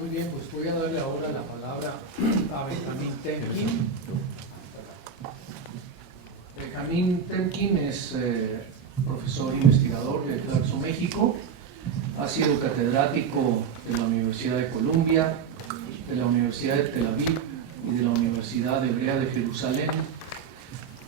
Muy bien, pues voy a darle ahora la palabra a Benjamín Temkin. Benjamín Temkin es profesor investigador de Clarkson, México. Ha sido catedrático de la Universidad de Columbia, de la Universidad de Tel Aviv y de la Universidad Hebrea de Jerusalén.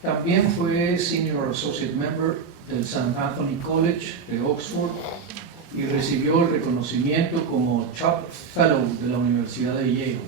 También fue Senior Associate Member del St. Anthony College de Oxford y recibió el reconocimiento como Chubb Fellow de la Universidad de Yale.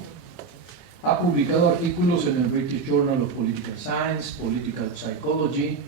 Ha publicado artículos en el British Journal of Political Science, Political Psychology,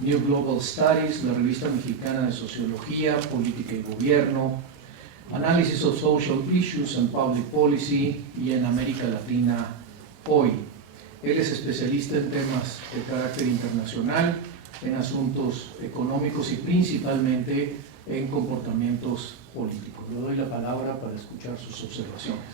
New Global Studies, la revista mexicana de Sociología, Política y Gobierno, Analysis of Social Issues and Public Policy y en América Latina hoy. Él es especialista en temas de carácter internacional, en asuntos económicos y principalmente en comportamientos políticos. Le doy la palabra para escuchar sus observaciones.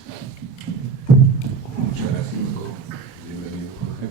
Muchas gracias, doctor. Bienvenido, Jorge.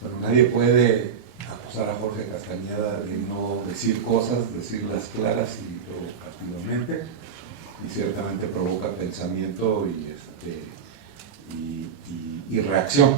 Bueno, nadie puede acusar a Jorge Castañeda de no decir cosas, decirlas claras y activamente, y ciertamente provoca pensamiento y reacción.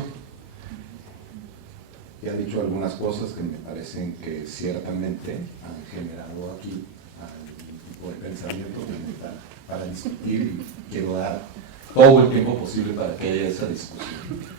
Y ha dicho algunas cosas que me parecen que ciertamente han generado aquí algún tipo de pensamiento para discutir, y quiero dar todo el tiempo posible para que haya esa discusión.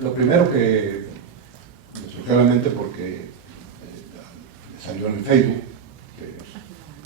Lo primero que me surgió a la mente, porque salió en el Facebook,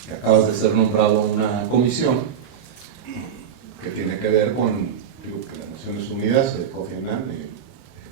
que acabas de ser nombrado a una comisión que tiene que ver con, digo, que las Naciones Unidas, Kofi Annan,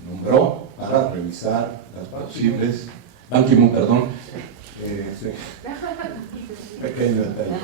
nombró para revisar las posibles, Ban Ki-moon, perdón, sí. Pequeño detalle,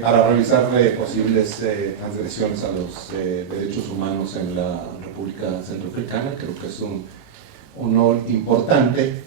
para revisar posibles transgresiones a los derechos humanos en la República Centroafricana. Creo que es un honor importante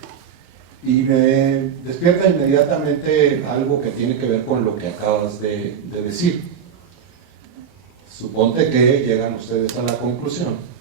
y me despierta inmediatamente algo que tiene que ver con lo que acabas de decir. Suponte que llegan ustedes a la conclusión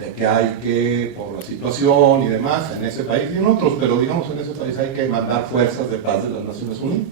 de que hay que, por la situación y demás, en ese país y en otros, pero digamos en ese país hay que mandar fuerzas de paz de las Naciones Unidas.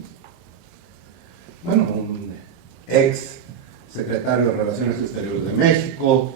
Bueno, un ex secretario de Relaciones Exteriores de México,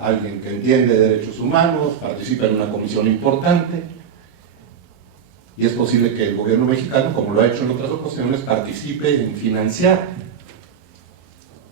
alguien que entiende de derechos humanos, participa en una comisión importante, y es posible que el gobierno mexicano, como lo ha hecho en otras ocasiones, participe en financiar,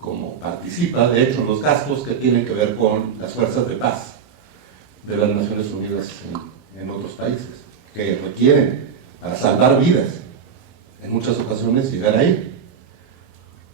como participa, de hecho, en los gastos que tienen que ver con las fuerzas de paz de las Naciones Unidas en otros países, que requieren, para salvar vidas, en muchas ocasiones llegar ahí.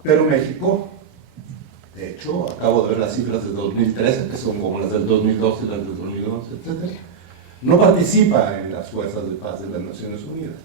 Pero México, de hecho, acabo de ver las cifras de 2013, que son como las del 2012 y las del 2011, etc., no participa en las fuerzas de paz de las Naciones Unidas.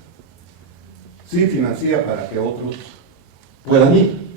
Sí financia para que otros puedan ir,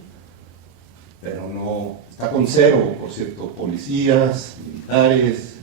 pero no, está con cero, por cierto, policías, militares,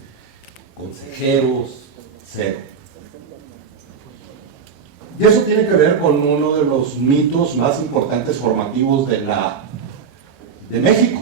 consejeros, cero. Y eso tiene que ver con uno de los mitos más importantes formativos de México,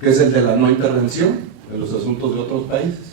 que es el de la no intervención en los asuntos de otros países.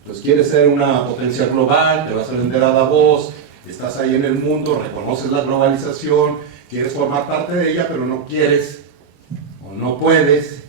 Entonces quieres ser una potencia global, te vas a vender a Davos, estás ahí en el mundo, reconoces la globalización, quieres formar parte de ella, pero no quieres o no puedes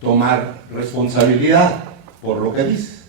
tomar responsabilidad por lo que dices.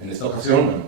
En esta ocasión, bueno,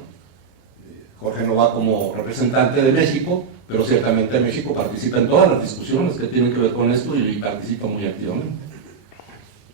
Jorge no va como representante de México, pero ciertamente México participa en todas las discusiones que tienen que ver con esto y participa muy activamente.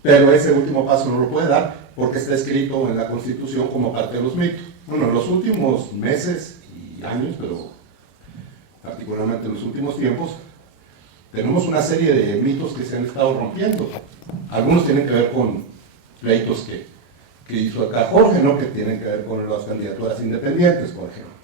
Pero ese último paso no lo puede dar porque está escrito en la Constitución como parte de los mitos. Bueno, en los últimos meses y años, pero particularmente en los últimos tiempos, tenemos una serie de mitos que se han estado rompiendo. Algunos tienen que ver con pleitos que hizo acá Jorge, ¿no? Que tienen que ver con las candidaturas independientes, por ejemplo.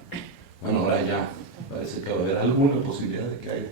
Bueno, ahora ya parece que va a haber alguna posibilidad de que haya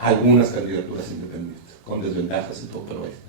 algunas candidaturas independientes, con desventajas y todo, pero ahí está.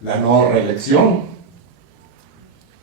La no reelección.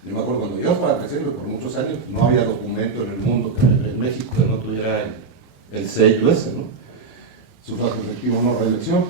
Yo me acuerdo cuando yo estaba presidente por muchos años, no había documento en el mundo, en México, que no tuviera el sello ese, ¿no? Sufragio efectivo, no reelección.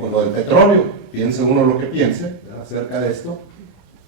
Con lo del petróleo, piense uno lo que piense, ¿verdad?, acerca de esto,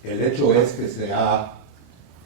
el hecho es que se ha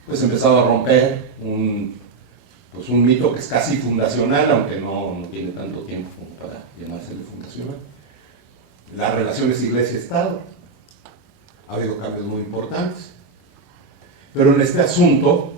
empezado a romper un mito que es casi fundacional, aunque no tiene tanto tiempo como para llamarse de fundacional. Las relaciones iglesia-estado. Ha habido cambios muy importantes. Pero en este asunto,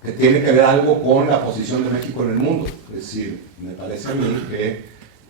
que tiene que ver algo con la posición de México en el mundo, es decir, me parece a mí que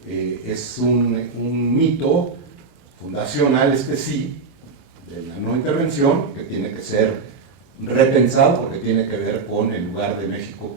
es un mito fundacional, sí, de la no intervención, que tiene que ser repensado porque tiene que ver con el lugar de México,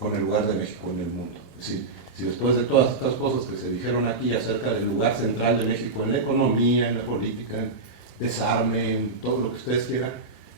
en el mundo. Es decir, si después de todas estas cosas que se dijeron aquí acerca del lugar central de México en la economía, en la política, desarme, todo lo que ustedes quieran.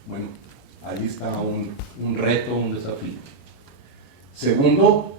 Bueno, ahí está un reto, un desafío. Segundo,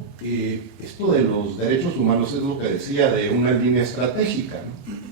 esto de los derechos humanos es lo que decía de una línea estratégica, ¿no?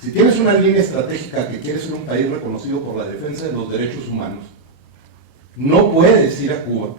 Si tienes una línea estratégica que quieres ser un país reconocido por la defensa de los derechos humanos, no puedes ir a Cuba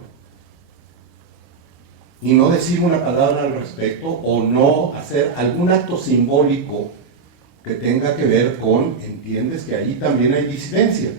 y no decir una palabra al respecto o no hacer algún acto simbólico que tenga que ver con, entiendes que allí también hay disidencia,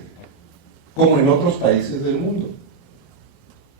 como en otros países del mundo,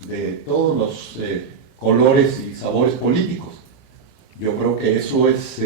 de todos los colores y sabores políticos. Yo creo que eso es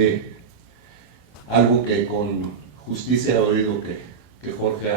algo que con justicia he oído que Jorge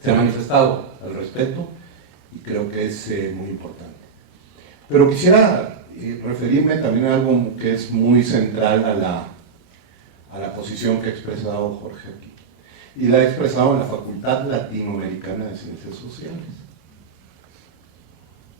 se ha manifestado al respecto, y creo que es muy importante. Pero quisiera referirme también a algo que es muy central a la posición que ha expresado Jorge aquí, y la ha expresado en la Facultad Latinoamericana de Ciencias Sociales.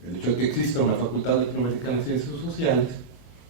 El hecho de que exista una Facultad Latinoamericana de Ciencias Sociales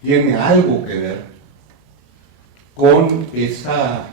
tiene algo que ver con esa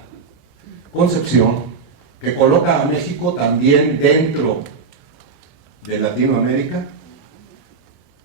concepción que coloca a México también dentro de Latinoamérica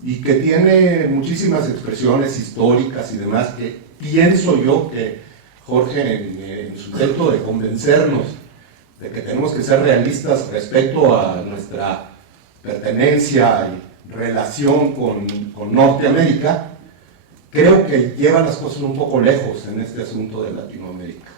y que tiene muchísimas expresiones históricas y demás, que pienso yo que Jorge en su intento de convencernos de que tenemos que ser realistas respecto a nuestra pertenencia y relación con Norteamérica, creo que lleva las cosas un poco lejos en este asunto de Latinoamérica.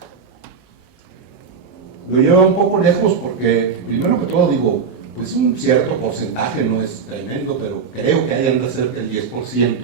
Lo lleva un poco lejos porque, primero que todo, digo, pues un cierto porcentaje, no es tremendo, pero creo que ahí anda cerca del 10%,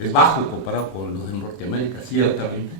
es bajo comparado con lo de Norteamérica, ciertamente,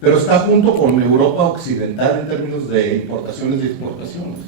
pero está junto con Europa Occidental en términos de importaciones y exportaciones.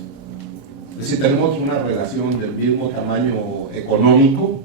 Es decir, tenemos una relación del mismo tamaño económico,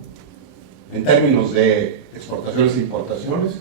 en términos de exportaciones e importaciones,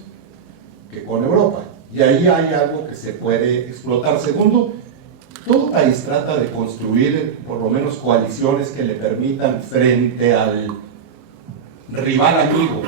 que con Europa. Y ahí hay algo que se puede explotar. Segundo, todo país trata de construir por lo menos coaliciones que le permitan, frente al rival amigo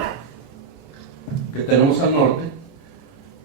que tenemos al norte,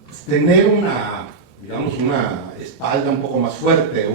pues tener una, digamos, una espalda un poco más fuerte,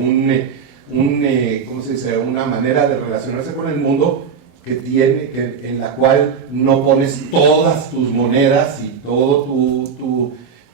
¿cómo se dice?, una manera de relacionarse con el mundo en la cual no pones todas tus monedas y todo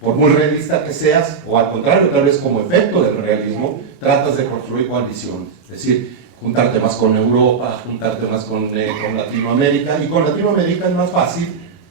por muy realista que seas, o al contrario, tal vez como efecto del realismo, tratas de construir coaliciones, es decir, juntarte más con Europa, juntarte más con Latinoamérica, y con Latinoamérica es más fácil,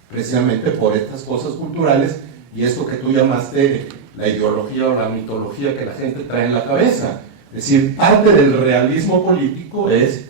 precisamente por estas cosas culturales, y esto que tú llamaste la ideología o la mitología que la gente trae en la cabeza. Es decir, parte del realismo político es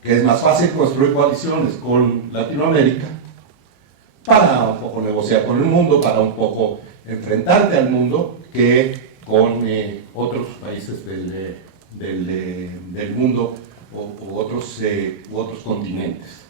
que es más fácil construir coaliciones con Latinoamérica para un poco negociar con el mundo, para un poco enfrentarte al mundo, que con otros países del mundo u otros continentes.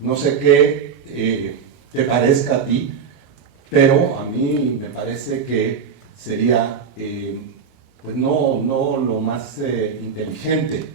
No sé qué te parezca a ti, pero a mí me parece que sería pues no lo más inteligente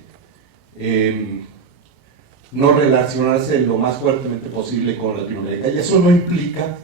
no relacionarse lo más fuertemente posible con Latinoamérica. Y eso no implica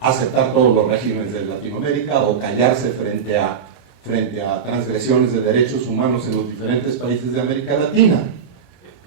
aceptar todos los regímenes de Latinoamérica o callarse frente a transgresiones de derechos humanos en los diferentes países de América Latina.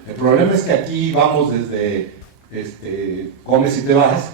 El problema es que aquí vamos desde comes y te vas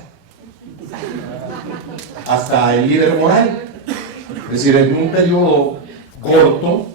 hasta el líder moral. Es decir, en un periodo corto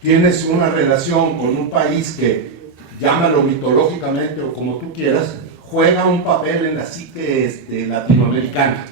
tienes una relación con un país que, llámalo mitológicamente o como tú quieras, juega un papel en la psique latinoamericana.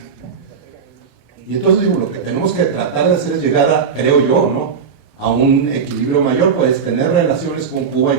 Y entonces digo, lo que tenemos que tratar de hacer es llegar creo yo, ¿no?, a un equilibrio mayor. Pues tener relaciones con Cuba,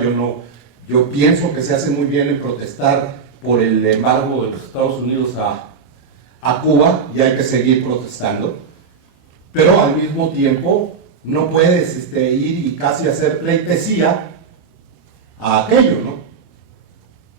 yo pienso que se hace muy bien en protestar por el embargo de los Estados Unidos a Cuba, y hay que seguir protestando, pero al mismo tiempo no puedes ir y casi hacer pleitesía a aquello, ¿no?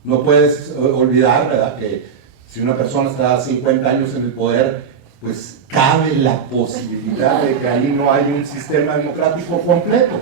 No puedes olvidar, ¿verdad?, que si una persona está 50 años en el poder, pues cabe la posibilidad de que ahí no hay un sistema democrático completo,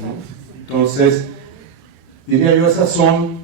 ¿no? Entonces, diría yo, esas son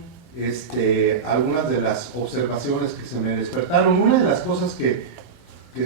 algunas de las observaciones que se me despertaron. Una de las cosas que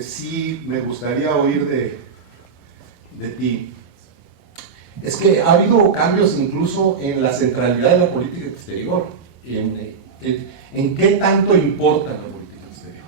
sí me gustaría oír de ti es que ha habido cambios incluso en la centralidad de la política exterior, en qué tanto importa la política exterior.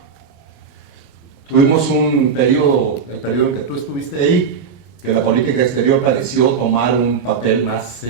Tuvimos un periodo, el periodo en que tú estuviste ahí, que la política exterior pareció tomar un papel más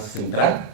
central.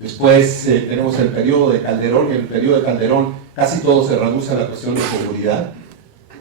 Después tenemos el periodo de Calderón, y en el periodo de Calderón casi todo se reduce a la cuestión de seguridad.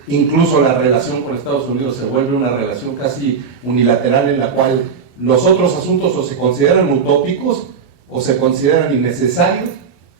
Incluso la relación con Estados Unidos se vuelve una relación casi unilateral en la cual los otros asuntos o se consideran utópicos o se consideran innecesarios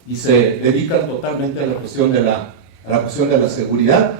y se dedican totalmente a la cuestión de la seguridad,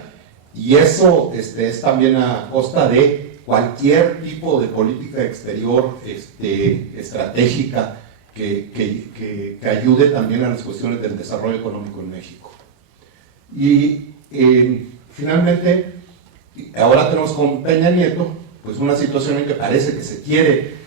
y eso es también a costa de cualquier tipo de política exterior estratégica que ayude también a las cuestiones del desarrollo económico en México. Y finalmente, ahora tenemos con Peña Nieto pues una situación en que parece que se quiere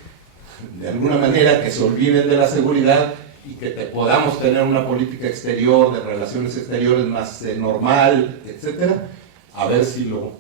de alguna manera que se olviden de la seguridad y que podamos tener una política exterior, de relaciones exteriores más normal, etcétera. A ver si lo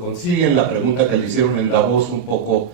consiguen. La pregunta que le hicieron en Davos un poco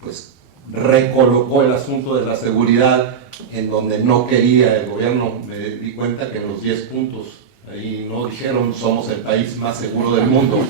pues recolocó el asunto de la seguridad en donde no quería el gobierno. Me di cuenta que en los 10 puntos ahí no dijeron somos el país más seguro del mundo.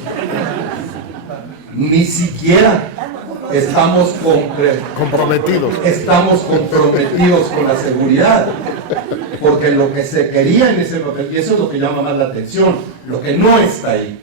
Ni siquiera estamos comprometidos con la seguridad, porque lo que se quería en ese papel, y eso es lo que llama más la atención, lo que no está ahí.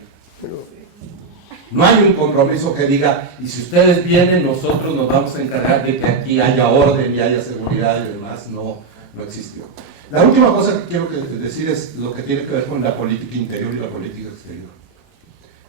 No hay un compromiso que diga, y si ustedes vienen, nosotros nos vamos a encargar de que aquí haya orden y haya seguridad y demás. No existió. La última cosa que quiero decir es lo que tiene que ver con la política interior y la política exterior.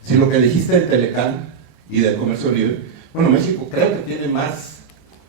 Si lo que dijiste del Telecán y del comercio libre, bueno, México creo que tiene más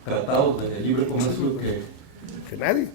tratados de libre comercio que nadie,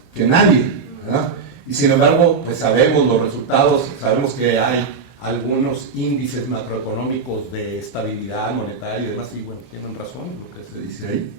¿verdad? Y sin embargo, pues sabemos los resultados, sabemos que hay algunos índices macroeconómicos de estabilidad monetaria y demás, y bueno, tienen razón en lo que se dice ahí.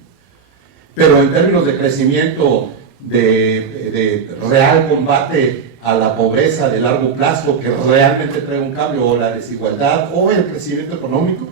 Pero en términos de crecimiento, de real combate a la pobreza de largo plazo, que realmente trae un cambio, o la desigualdad, o el crecimiento económico,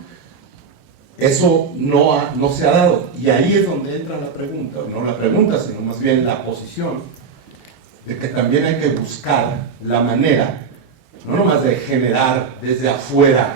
eso no se ha dado. Y ahí es donde entra la pregunta, no la pregunta, sino más bien la posición, de que también hay que buscar la manera, no nomás de generar desde afuera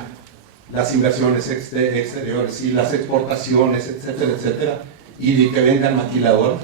las inversiones exteriores y las exportaciones, etcétera, etcétera, y de que vengan maquilador,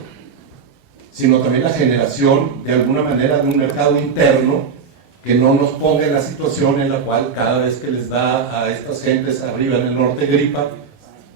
sino también la generación de alguna manera de un mercado interno que no nos ponga en la situación en la cual cada vez que les da a estas gentes arriba en el norte gripa,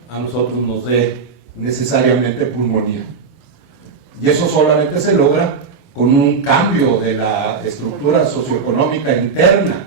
a nosotros nos dé necesariamente pulmonía. Y eso solamente se logra con un cambio de la estructura socioeconómica interna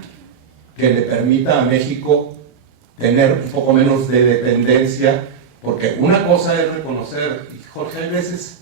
que le permita a México tener un poco menos de dependencia, porque una cosa es reconocer, y Jorge, hay veces,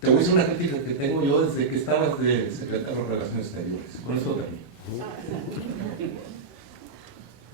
te voy a decir una crítica que tengo yo desde que estabas de secretario de Relaciones Exteriores, con esto termino.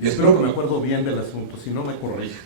Y espero que me acuerdo bien del asunto, si no me corriges.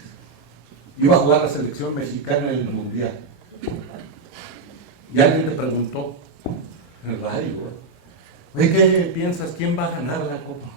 Iba a jugar la selección mexicana en el Mundial. Y alguien te preguntó en el radio, oye, ¿qué piensas? ¿Quién va a ganar la Copa?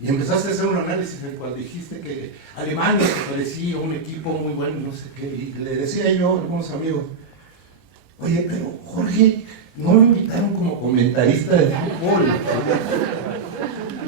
Y empezaste a hacer un análisis en el cual dijiste que Alemania te parecía un equipo muy bueno, no sé qué, y le decía yo a algunos amigos, oye, pero Jorge, no lo invitaron como comentarista de fútbol,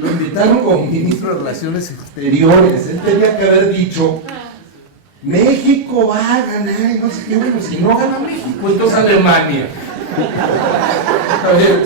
lo invitaron como ministro de Relaciones Exteriores. Él tenía que haber dicho, México va a ganar, y no sé qué, bueno, si no gana México, entonces Alemania. A ver,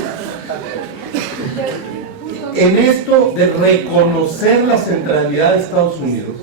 en esto de reconocer la centralidad de Estados Unidos,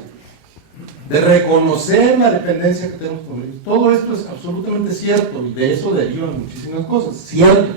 de reconocer la dependencia que tenemos con ellos, todo esto es absolutamente cierto, y de eso derivan muchísimas cosas, cierto.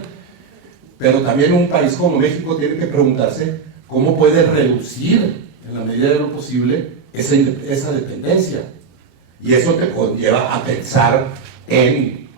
Pero también un país como México tiene que preguntarse cómo puede reducir, en la medida de lo posible, esa dependencia. Y eso te conlleva a pensar en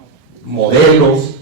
modelos.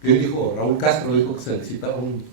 ¿Quién dijo? Raúl Castro dijo que se necesitaba un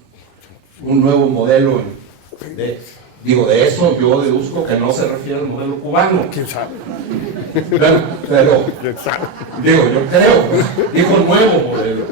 nuevo modelo. De eso yo deduzco que no se refiere al modelo cubano. ¿Quién sabe? Pero yo creo, dijo nuevo modelo.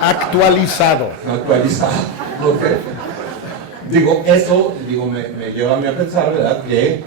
Actualizado. Okay. Eso me lleva a mí a pensar, ¿verdad?, que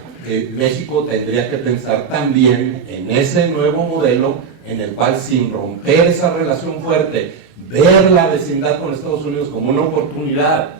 México tendría que pensar también en ese nuevo modelo en el cual, sin romper esa relación fuerte, ver la vecindad con Estados Unidos como una oportunidad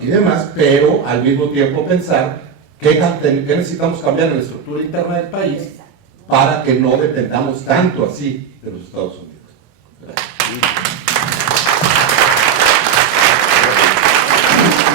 y demás, pero al mismo tiempo pensar qué necesitamos cambiar en la estructura interna del país para que no dependamos tanto así de los Estados Unidos.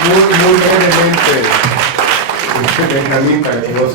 Muy brevemente, Benjamín, para que vos,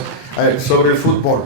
sobre el fútbol.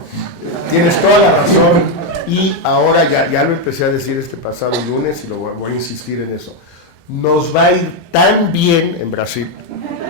Tienes toda la razón y ahora ya lo empecé a decir este pasado lunes y lo voy a insistir en eso. Nos va a ir tan bien en Brasil,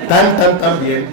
tan bien,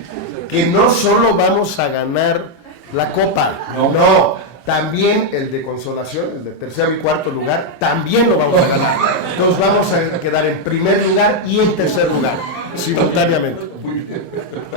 que no solo vamos a ganar la Copa, no, también el de consolación, el de tercer y cuarto lugar, también lo vamos a ganar. Nos vamos a quedar en primer lugar y en tercer lugar, simultáneamente.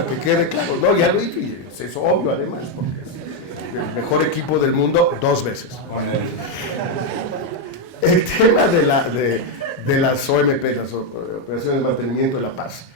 Que quede claro, no, ya lo dije, y es obvio además, porque es el mejor equipo del mundo 2 veces. El tema de las OMP, las operaciones de mantenimiento de la paz.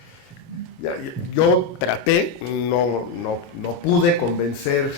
Yo traté, no pude convencer.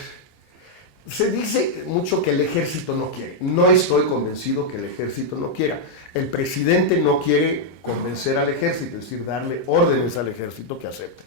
Se dice mucho que el ejército no quiere. No estoy convencido que el ejército no quiera. El presidente no quiere convencer al ejército, es decir, darle órdenes al ejército que acepte.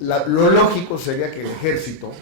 Lo lógico sería que el ejército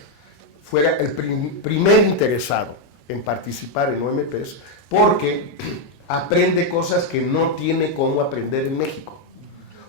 fuera el primer interesado en participar en OMPs, porque aprende cosas que no tiene cómo aprender en México.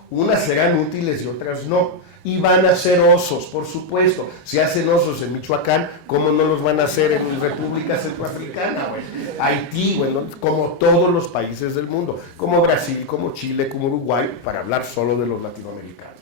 Unas serán útiles y otras no. Y van a ser osos, por supuesto. Si hacen osos en Michoacán, ¿cómo no los van a hacer en República Centroafricana, güey? Haití, güey, ¿no? Como todos los países del mundo, como Brasil, como Chile, como Uruguay, para hablar solo de los latinoamericanos.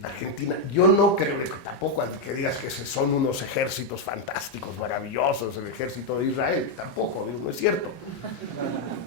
Argentina, yo no creo que tampoco que digas que son unos ejércitos fantásticos, maravillosos, el ejército de Israel, tampoco, no es cierto.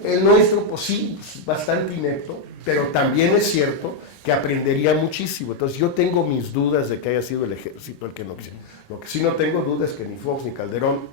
El nuestro, pues sí, bastante inepto, pero también es cierto que aprendería muchísimo. Entonces yo tengo mis dudas de que haya sido el ejército el que no quisiera. Lo que sí no tengo dudas es que ni Fox ni Calderón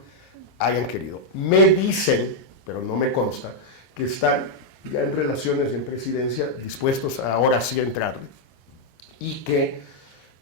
hayan querido. Me dicen, pero no me consta, que están ya en relaciones en presidencia dispuestos ahora sí a entrarle, y que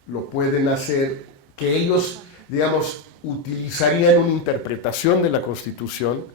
lo pueden hacer, que ellos, digamos, utilizarían una interpretación de la Constitución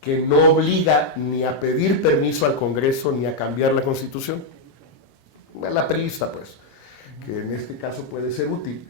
que no obliga ni a pedir permiso al Congreso ni a cambiar la Constitución. La priista, pues, que en este caso puede ser útil,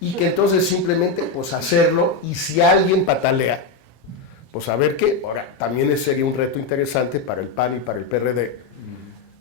y que entonces simplemente, pues, hacerlo, y si alguien patalea, pues a ver qué. Ahora, también sería un reto interesante para el PAN y para el PRD,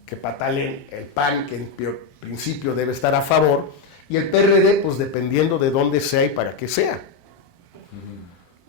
que pataleen. El PAN, que en principio debe estar a favor, y el PRD, pues dependiendo de dónde sea y para qué sea.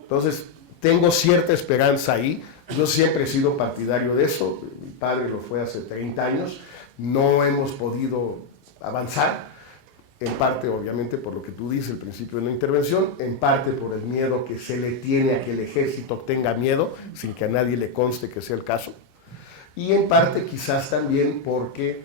Entonces, tengo cierta esperanza ahí. Yo siempre he sido partidario de eso, mi padre lo fue hace 30 años, no hemos podido avanzar, en parte obviamente por lo que tú dices, el principio de la intervención, en parte por el miedo que se le tiene a que el ejército tenga miedo, sin que a nadie le conste que sea el caso, y en parte quizás también porque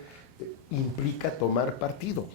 implica tomar partido,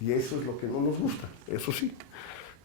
y eso es lo que no nos gusta, eso sí.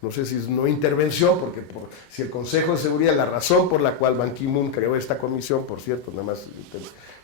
No sé si es no intervención, porque si el Consejo de Seguridad, la razón por la cual Ban Ki-moon creó esta comisión, por cierto, nada más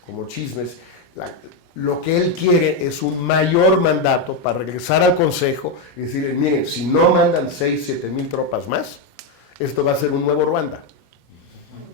como chismes, lo que él quiere es un mayor mandato para regresar al Consejo y decirle, miren, si no mandan 6-7 mil tropas más, esto va a ser un nuevo Ruanda.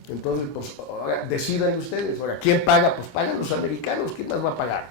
Entonces, pues, ahora decidan ustedes. Ahora, ¿quién paga? Pues pagan los americanos, ¿quién más va a pagar?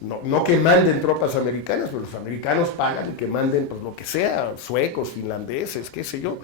No que manden tropas americanas, pero los americanos pagan y que manden, pues, lo que sea, suecos, finlandeses, qué sé yo.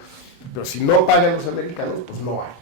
Pero si no pagan los americanos, pues no hay.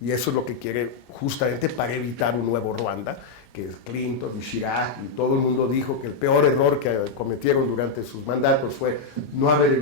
Y eso es lo que quiere justamente para evitar un nuevo Ruanda, que Clinton y Chirac y todo el mundo dijo que el peor error que cometieron durante sus mandatos fue no haber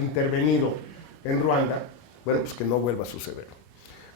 intervenido en Ruanda. Bueno, pues que no vuelva a suceder.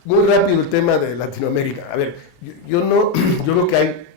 Muy rápido el tema de Latinoamérica. A ver, yo creo que hay,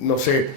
no sé,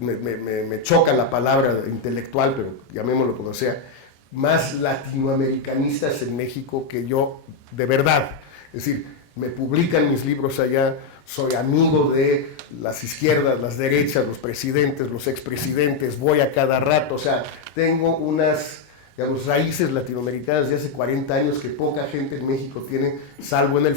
me choca la palabra intelectual, pero llamémoslo como sea, más latinoamericanistas en México que yo, de verdad. Es decir, me publican mis libros allá, soy amigo de las izquierdas, las derechas, los presidentes, los expresidentes, voy a cada rato, o sea, tengo unas, digamos, raíces latinoamericanas de hace 40 años que poca gente en México tiene, salvo en el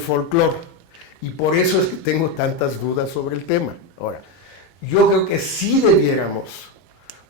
folclore. Y por eso es que tengo tantas dudas sobre el tema. Ahora, yo creo que sí debiéramos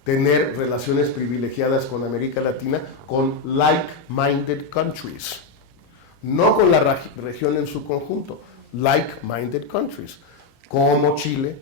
tener relaciones privilegiadas con América Latina, con like-minded countries, no con la región en su conjunto, like-minded countries, como Chile,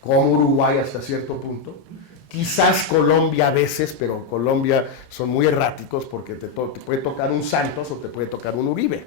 como Uruguay hasta cierto punto, quizás Colombia a veces, pero Colombia son muy erráticos porque te puede tocar un Santos o te puede tocar un Uribe.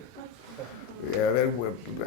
A ver,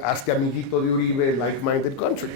hazte amiguito de Uribe, like-minded country.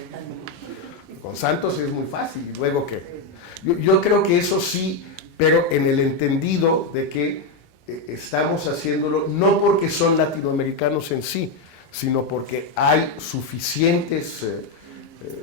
Con Santos es muy fácil, y luego ¿qué? Yo creo que eso sí, pero en el entendido de que estamos haciéndolo no porque son latinoamericanos en sí, sino porque hay suficientes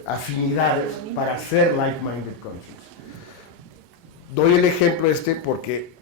afinidades para ser like-minded countries. Doy el ejemplo porque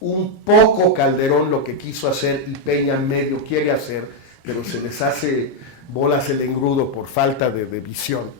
un poco Calderón lo que quiso hacer y Peña medio quiere hacer, pero se les hace bolas el engrudo por falta de visión,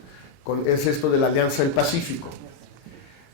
es esto de la Alianza del Pacífico.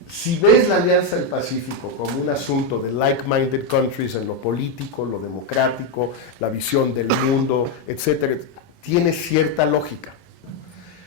Si ves la Alianza del Pacífico como un asunto de like-minded countries en lo político, lo democrático, la visión del mundo, etc., tiene cierta lógica.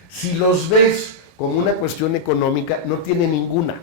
Si los ves como una cuestión económica, no tiene ninguna.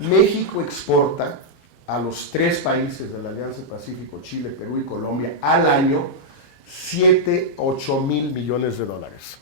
México exporta a los 3 países de la Alianza del Pacífico, Chile, Perú y Colombia, al año 7-8 mil millones de dólares.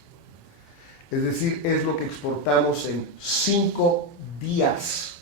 Es decir, es lo que exportamos en 5 días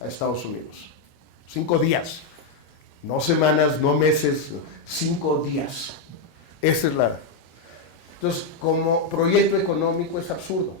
a Estados Unidos. 5 días. No semanas, no meses, 5 días. Esa es la... Entonces, como proyecto económico es absurdo.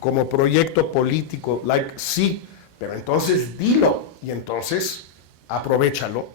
Como proyecto político, sí, pero entonces dilo y entonces aprovéchalo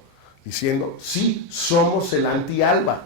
diciendo, sí, somos el anti-ALBA.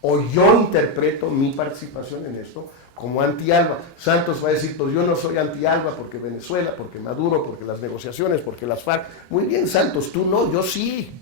O yo interpreto mi participación en esto como anti-ALBA. Santos va a decir, pues yo no soy anti-ALBA porque Venezuela, porque Maduro, porque las negociaciones, porque las FARC. Muy bien, Santos, tú no, yo sí.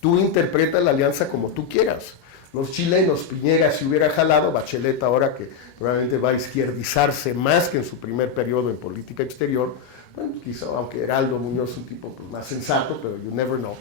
Tú interpreta la alianza como tú quieras. Los chilenos, Piñera si hubiera jalado, Bachelet ahora que probablemente va a izquierdizarse más que en su primer periodo en política exterior, bueno, quizá, aunque Heraldo Muñoz es un tipo pues, más sensato, pero you never know,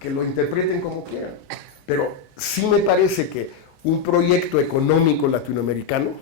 que lo interpreten como quieran. Pero sí me parece que un proyecto económico latinoamericano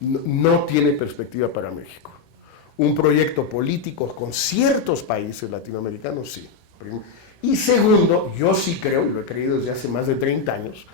no tiene perspectiva para México. Un proyecto político con ciertos países latinoamericanos, sí. Y segundo, yo sí creo, y lo he creído desde hace más de 30 años,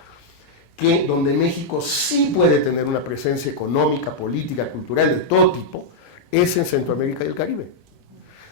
que donde México sí puede tener una presencia económica, política, cultural, de todo tipo, es en Centroamérica y el Caribe.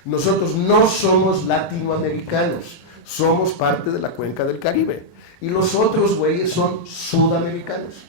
Nosotros no somos latinoamericanos, somos parte de la cuenca del Caribe. Y los otros güeyes son sudamericanos.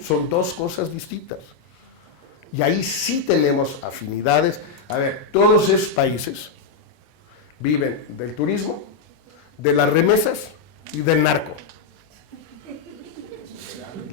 Son 2 cosas distintas. Y ahí sí tenemos afinidades. A ver, todos esos países viven del turismo, de las remesas y del narco.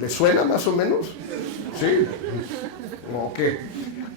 ¿Les suena más o menos? Sí. Ok.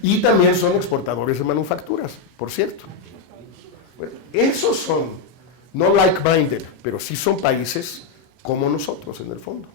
Y también son exportadores de manufacturas, por cierto. Bueno, esos son, no like-minded, pero sí son países como nosotros en el fondo.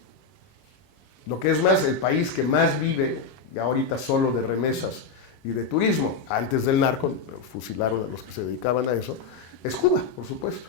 Lo que es más, el país que más vive, ya ahorita solo de remesas y de turismo, antes del narco, fusilaron a los que se dedicaban a eso, es Cuba, por supuesto.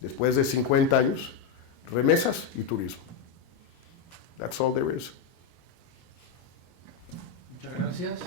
Después de 50 años, remesas y turismo. That's all there is. Muchas gracias.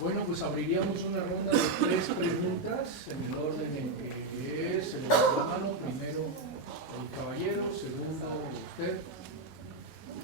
Bueno, pues abriríamos una ronda de 3 preguntas en el orden en que es el mano, primero el caballero, segundo usted,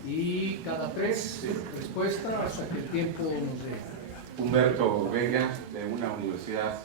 y cada 3 respuestas hasta que el tiempo nos dé. Humberto Vega, de una universidad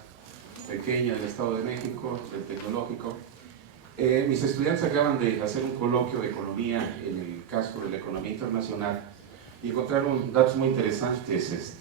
pequeña del Estado de México, del Tecnológico. Mis estudiantes acaban de hacer un coloquio de economía en el casco de la economía internacional y encontraron datos muy interesantes,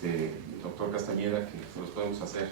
doctor Castañeda, que se los podemos hacer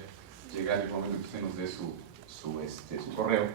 llegar en el momento que usted nos dé su correo.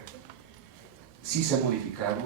Sí se ha modificado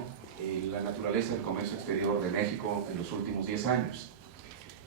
la naturaleza del comercio exterior de México en los últimos 10 años.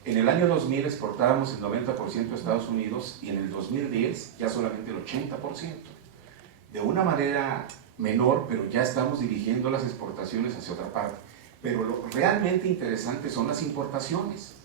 En el año 2000 exportábamos el 90% a Estados Unidos y en el 2010 ya solamente el 80%. De una manera menor, pero ya estamos dirigiendo las exportaciones hacia otra parte. Pero lo realmente interesante son las importaciones.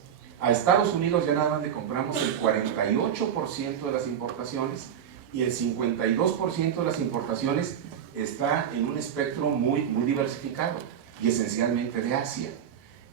A Estados Unidos ya nada más le compramos el 48% de las importaciones y el 52% de las importaciones está en un espectro muy diversificado y esencialmente de Asia.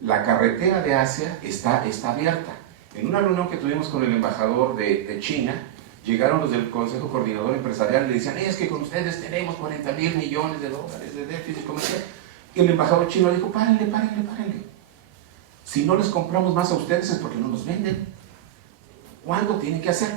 La carretera de Asia está abierta. En una reunión que tuvimos con el embajador de China, llegaron los del Consejo Coordinador Empresarial y le decían, es que con ustedes tenemos 40.000 millones de dólares de déficit comercial. Y el embajador chino dijo, párenle. Si no les compramos más a ustedes es porque no nos venden. ¿Cuándo tienen que hacer?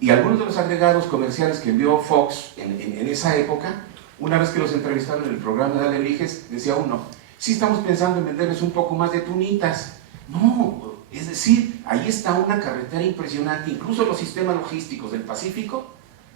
Y algunos de los agregados comerciales que envió Fox en esa época, una vez que los entrevistaron en el programa de Dale Eliges, decía uno, sí estamos pensando en venderles un poco más de tunitas. No, es decir, ahí está una carretera impresionante. Incluso los sistemas logísticos del Pacífico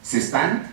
se están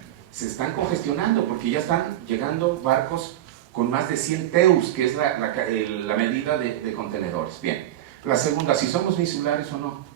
congestionando porque ya están llegando barcos con más de 100 teus, que es la medida de contenedores. Bien, la segunda, si somos insulares o no.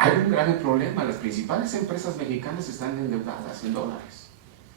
Hay un grave problema, las principales empresas mexicanas están endeudadas en dólares.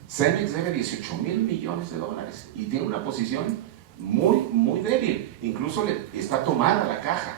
Cemex debe 18.000 millones de dólares y tiene una posición muy débil, incluso está tomada la caja.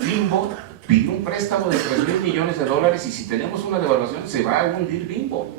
Bimbo pidió un préstamo de 3.000 millones de dólares y si tenemos una devaluación se va a hundir Bimbo.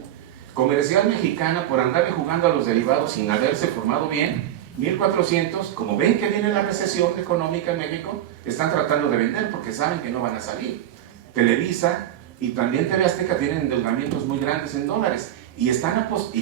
Comercial Mexicana, por andarle jugando a los derivados sin haberse formado bien, 1.400, como ven que viene la recesión económica en México, están tratando de vender porque saben que no van a salir. Televisa y también TV Azteca tienen endeudamientos muy grandes en dólares y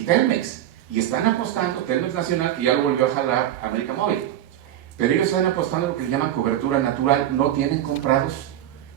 Telmex, y están apostando, Telmex Nacional, que ya lo volvió a jalar América Móvil, pero ellos están apostando a lo que llaman cobertura natural, no tienen comprados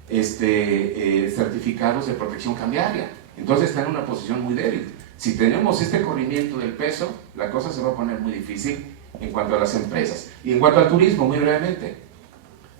certificados de protección cambiaria, entonces están en una posición muy débil. Si tenemos este corrimiento del peso, la cosa se va a poner muy difícil en cuanto a las empresas. Y en cuanto al turismo, muy brevemente,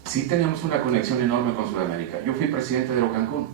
sí tenemos una conexión enorme con Sudamérica. Yo fui presidente de Cancún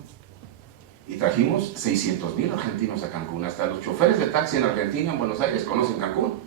y trajimos 600.000 argentinos a Cancún. Hasta los choferes de taxi en Argentina, en Buenos Aires, conocen Cancún.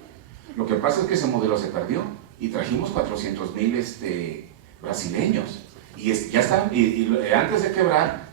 Lo que pasa es que ese modelo se perdió y trajimos 400.000 brasileños. Y antes de quebrar,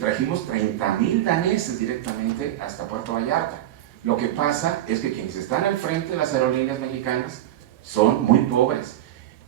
trajimos 30.000 daneses directamente hasta Puerto Vallarta. Lo que pasa es que quienes están al frente de las aerolíneas mexicanas son muy pobres.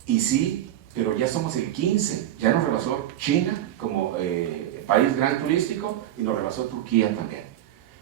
Y sí, pero ya somos el 15, ya nos rebasó China como país gran turístico y nos rebasó Turquía también.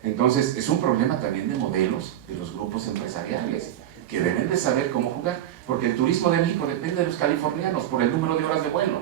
Entonces es un problema también de modelos de los grupos empresariales que deben de saber cómo jugar, porque el turismo de México depende de los californianos por el número de horas de vuelo.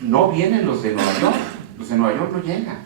No vienen los de Nueva York, los de Nueva York no llegan,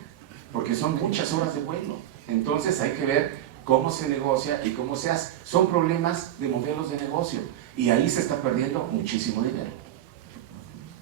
porque son muchas horas de vuelo. Entonces hay que ver cómo se negocia y cómo se hace. Son problemas de modelos de negocio y ahí se está perdiendo muchísimo dinero.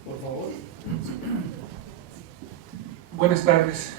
Por favor. Buenas tardes.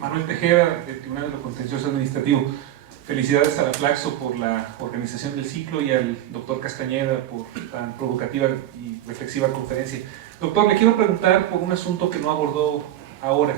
Manuel Tejeda, del Tribunal de lo Contencioso Administrativo. Felicidades a la Flaxo por la organización del ciclo y al doctor Castañeda por tan provocativa y reflexiva conferencia. Doctor, le quiero preguntar por un asunto que no abordó ahora,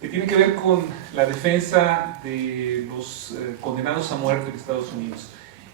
que tiene que ver con la defensa de los condenados a muerte en Estados Unidos.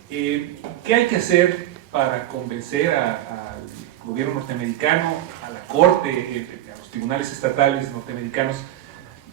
¿Qué hay que hacer para convencer al gobierno norteamericano, a la Corte, a los tribunales estatales norteamericanos,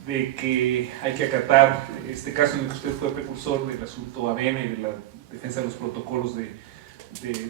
de que hay que acatar este caso en el que usted fue precursor del asunto Avena y de la defensa de los protocolos de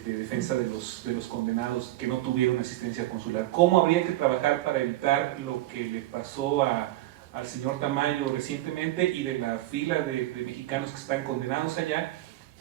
defensa de los condenados que no tuvieron asistencia consular? ¿Cómo habría que trabajar para evitar lo que le pasó al señor Tamayo recientemente y de la fila de mexicanos que están condenados allá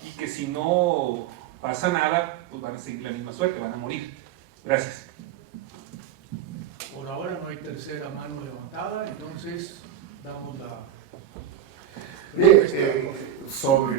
y que si no pasa nada, pues van a seguir la misma suerte, van a morir? Gracias. Por ahora no hay tercera mano levantada, entonces damos la...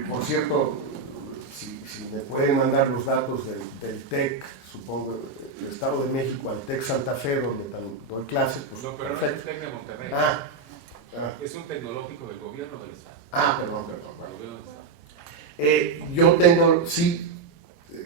Por cierto, si me pueden mandar los datos del TEC, supongo, el Estado de México, al TEC Santa Fe, donde doy clases, pues No, pero no es el TEC de Monterrey. Es un tecnológico del gobierno del Estado. Perdón. Del gobierno del Estado.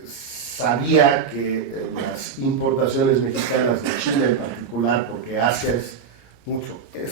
Sabía que las importaciones mexicanas de China en particular, porque Asia es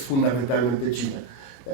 fundamentalmente China,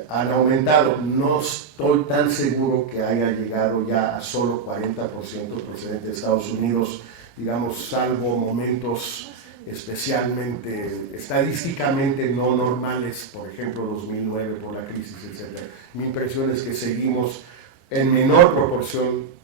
han aumentado. No estoy tan seguro que haya llegado ya a solo 40% procedente de Estados Unidos, digamos, salvo momentos especialmente, estadísticamente no normales, por ejemplo 2009 por la crisis, etc. Mi impresión es que seguimos en menor proporción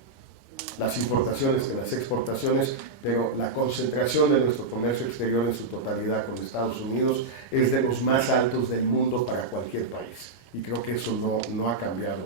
las importaciones que las exportaciones, pero la concentración de nuestro comercio exterior en su totalidad con Estados Unidos es de los más altos del mundo para cualquier país. Y creo que eso no ha cambiado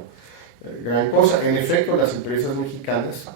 gran cosa. En efecto, las empresas mexicanas,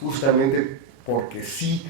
justamente porque sí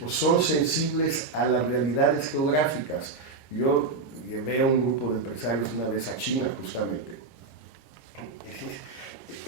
pues son sensibles a las realidades geográficas. Yo llevé a un grupo de empresarios una vez a China, justamente.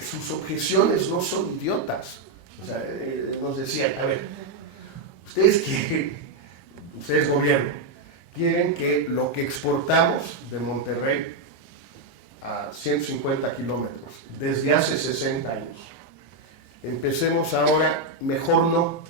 Sus objeciones no son idiotas. O sea, nos decían, a ver, ustedes quieren, ustedes gobierno, quieren que lo que exportamos de Monterrey a 150 kilómetros desde hace 60 años, empecemos ahora, mejor no,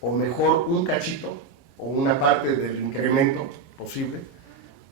o mejor un cachito, o una parte del incremento posible,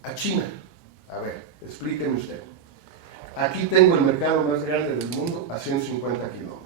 a China. A ver, explíquenme usted. Aquí tengo el mercado más grande del mundo a 150 kilómetros.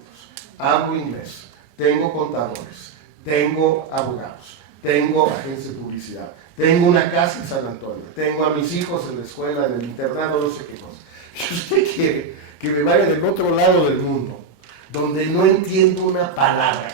Hablo inglés, tengo contadores, tengo abogados, tengo agencias de publicidad, tengo una casa en San Antonio, tengo a mis hijos en la escuela, en el internado, no sé qué cosa. Si usted quiere que me vaya del otro lado del mundo, donde no entiendo una palabra,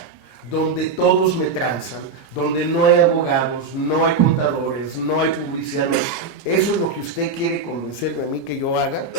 donde todos me transan, donde no hay abogados, no hay contadores, no hay publicidad, no, ¿eso es lo que usted quiere convencerme a mí que yo haga?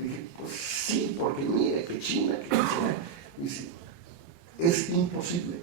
Le dije, pues sí, porque mire que China, que China. Dice, es imposible.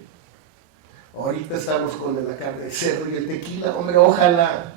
Ahorita estamos con la carne de cerdo y el tequila, hombre, ojalá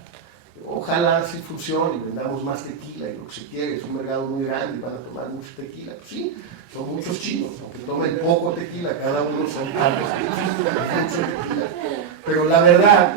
sí funcione y vendamos más tequila y lo que se quiere, es un mercado muy grande y van a tomar mucho tequila. Pues sí, son muchos chinos, aunque tomen poco tequila, cada uno son tantos tequila. Pero la verdad,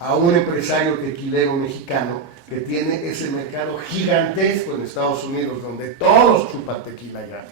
a un empresario tequilero mexicano que tiene ese mercado gigantesco en Estados Unidos, donde todos chupan tequila ya,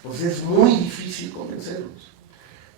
pues es muy difícil convencerlos.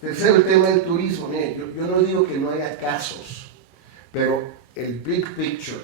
Tercero, el tema del turismo. Mire, yo no digo que no haya casos, pero el big picture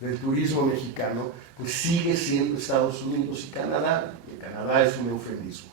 del turismo mexicano pues sigue siendo Estados Unidos y Canadá. Canadá es un eufemismo,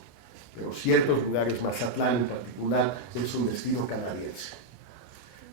pero ciertos lugares, Mazatlán en particular, es un destino canadiense.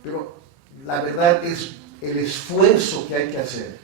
Pero la verdad es el esfuerzo que hay que hacer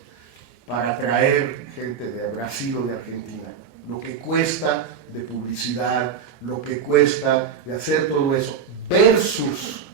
para atraer gente de Brasil o de Argentina, lo que cuesta de publicidad, lo que cuesta de hacer todo eso, versus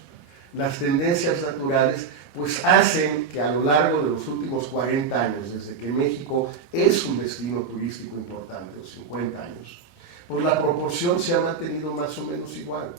las tendencias naturales, pues hacen que a lo largo de los últimos 40 años, desde que México es un destino turístico importante, o 50 años, pues la proporción se ha mantenido más o menos igual.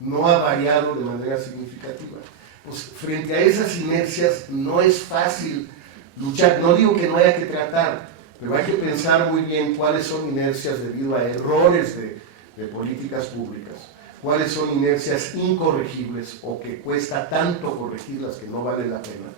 No ha variado de manera significativa. Pues frente a esas inercias no es fácil luchar. No digo que no haya que tratar, pero hay que pensar muy bien cuáles son inercias debido a errores de políticas públicas, cuáles son inercias incorregibles o que cuesta tanto corregirlas que no vale la pena,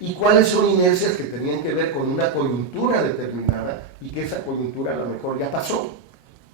y cuáles son inercias que tenían que ver con una coyuntura determinada y que esa coyuntura a lo mejor ya pasó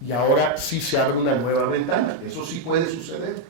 y ahora sí se abre una nueva ventana. Eso sí puede suceder,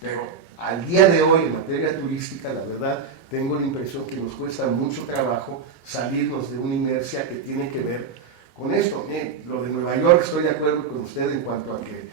pero al día de hoy en materia turística, la verdad, tengo la impresión que nos cuesta mucho trabajo salirnos de una inercia que tiene que ver con esto. Lo de Nueva York, estoy de acuerdo con usted en cuanto a que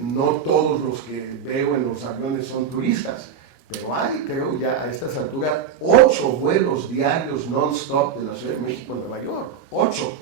no todos los que veo en los aviones son turistas, pero hay, creo ya a estas alturas, 8 vuelos diarios non-stop de la Ciudad de México a Nueva York. 8,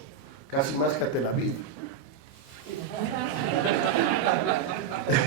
casi más que a Tel Aviv.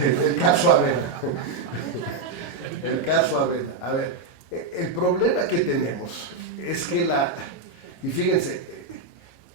El caso Avena. El caso Avena. A ver, el problema que tenemos es que y fíjense,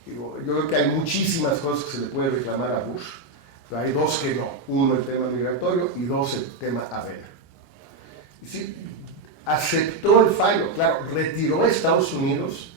yo creo que hay muchísimas cosas que se le puede reclamar a Bush, pero hay dos que no. Uno, el tema migratorio, y dos, el tema Avena. Es decir, aceptó el fallo, claro, retiró a Estados Unidos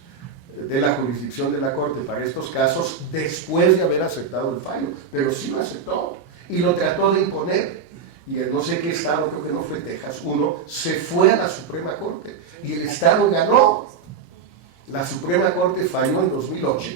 de la jurisdicción de la Corte para estos casos después de haber aceptado el fallo, pero sí lo aceptó y lo trató de imponer. Y en no sé qué estado, creo que no fue Texas, uno se fue a la Suprema Corte y el estado ganó. La Suprema Corte falló en 2008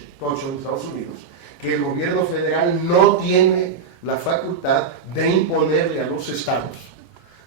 en Estados Unidos, que el gobierno federal no tiene la facultad de imponerle a los estados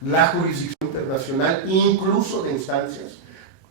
la jurisdicción internacional, incluso de instancias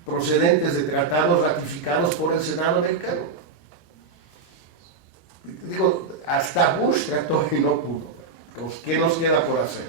procedentes de tratados ratificados por el Senado americano. Digo, hasta Bush trató y no pudo. Pues, ¿qué nos queda por hacer?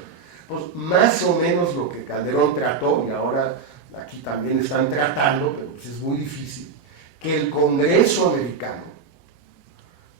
Pues más o menos lo que Calderón trató, y ahora aquí también están tratando, pero pues es muy difícil, que el Congreso americano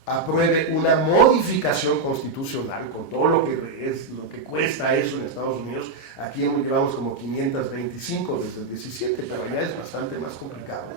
apruebe una modificación constitucional con todo lo que cuesta eso en Estados Unidos. Aquí llevamos como 525 desde el 17, pero allá es bastante más complicado.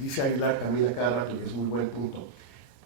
Dice Aguilar también a cada rato, y es muy buen punto.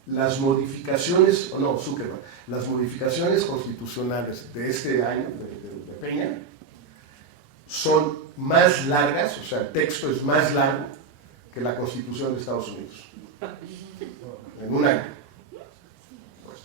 las modificaciones, no, Zuckerman, las modificaciones constitucionales de este año, de Peña, son más largas, o sea, el texto es más largo que la Constitución de Estados Unidos. En un año. Pues,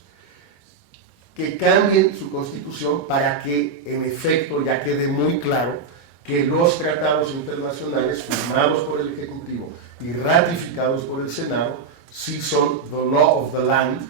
que cambien su Constitución para que, en efecto, ya quede muy claro que los tratados internacionales firmados por el Ejecutivo y ratificados por el Senado sí son the law of the land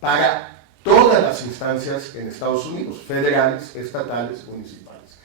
para todas las instancias en Estados Unidos, federales, estatales, municipales.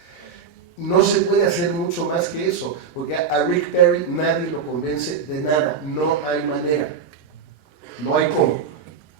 No se puede hacer mucho más que eso, porque a Rick Perry nadie lo convence de nada, no hay manera, no hay cómo.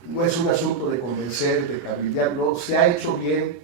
No es un asunto de convencer, de cabildear, no, se ha hecho bien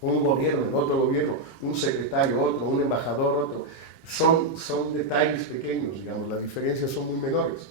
un gobierno, en otro gobierno, un secretario, otro, un embajador, otro. Son detalles pequeños, digamos, las diferencias son muy menores.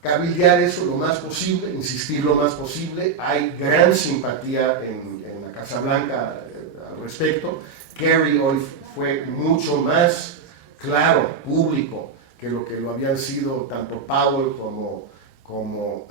Cabildear eso lo más posible, insistir lo más posible, hay gran simpatía en la Casa Blanca al respecto. Kerry hoy fue mucho más claro, público, que lo habían sido tanto Powell como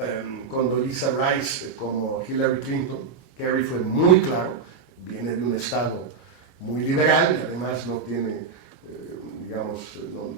Condoleezza Rice, como Hillary Clinton. Kerry fue muy claro, viene de un estado muy liberal y además no tiene,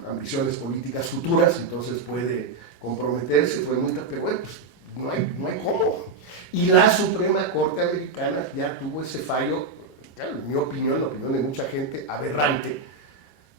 ambiciones políticas futuras, entonces puede comprometerse, fue muy claro, pero bueno, pues no hay cómo. Y la Suprema Corte Americana ya tuvo ese fallo, claro, en mi opinión, la opinión de mucha gente, aberrante,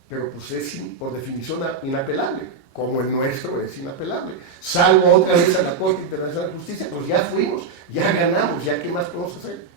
pero pues es por definición inapelable. Como el nuestro es inapelable. Salvo otra vez a la Corte Internacional de Justicia, pues ya fuimos, ya ganamos, ya qué más podemos hacer.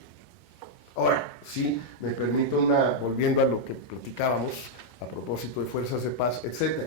Ahora, sí, me permito volviendo a lo que platicábamos a propósito de fuerzas de paz, etc.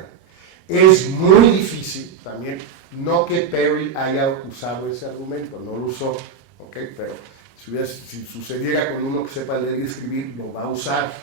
Es muy difícil también, no que Perry haya usado ese argumento, no lo usó, ¿ok? Pero si sucediera con uno que sepa leer y escribir, lo va a usar,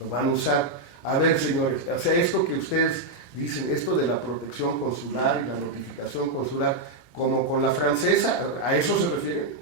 lo van a usar. A ver, señores, o sea, esto que ustedes dicen, esto de la protección consular y la notificación consular, como con la francesa, ¿a eso se refiere?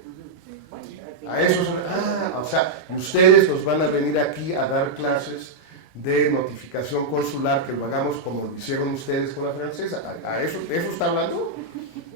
A eso se refiere. O sea, ustedes nos van a venir aquí a dar clases de notificación consular, que lo hagamos como lo hicieron ustedes con la francesa. ¿A eso está hablando,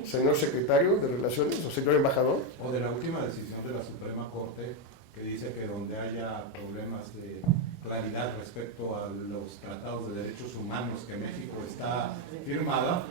señor secretario de Relaciones o señor embajador? O de la última decisión de la Suprema Corte, que dice que donde haya problemas de claridad respecto a los tratados de derechos humanos que México está firmada,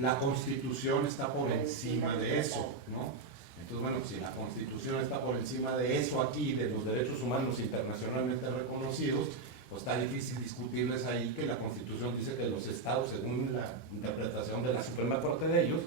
la Constitución está por encima de eso, ¿no? Entonces, bueno, si la Constitución está por encima de eso aquí, de los derechos humanos internacionalmente reconocidos, pues está difícil discutirles ahí que la Constitución dice que los estados, según la interpretación de la Suprema Corte de ellos,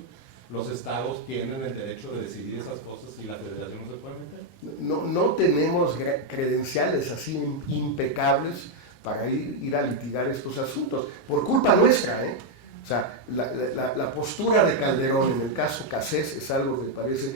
los estados tienen el derecho de decidir esas cosas y la federación no se puede meter. No tenemos credenciales así impecables para ir a litigar estos asuntos, por culpa nuestra, ¿eh? O sea, la postura de Calderón en el caso Cassés es algo que parece,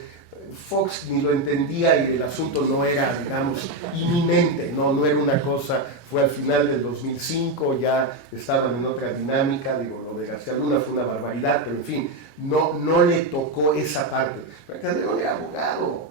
Fox ni lo entendía y el asunto no era, digamos, inminente, no era una cosa, fue al final del 2005, ya estaban en otra dinámica, digo, lo de García Luna fue una barbaridad, pero en fin, no le tocó esa parte. Pero Calderón era abogado.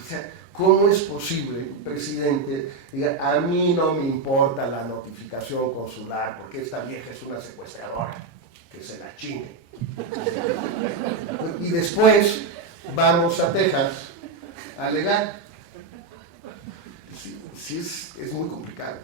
O sea, ¿cómo es posible un presidente diga, a mí no me importa la notificación consular porque esta vieja es una secuestradora, que se la chingue? Y después vamos a Texas a alegar. Sí, es muy complicado.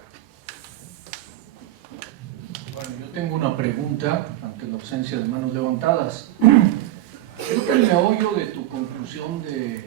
Bueno, yo tengo una pregunta ante la ausencia de manos levantadas. Creo que el meollo de tu conclusión de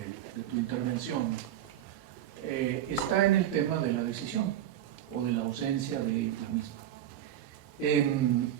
tu intervención está en el tema de la decisión o de la ausencia de la misma.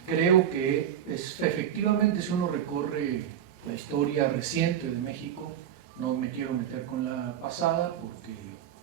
Creo que efectivamente, si uno recorre la historia reciente de México, no me quiero meter con la pasada porque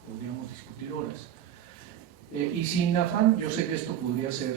podríamos discutir horas, y sin afán, yo sé que esto podría ser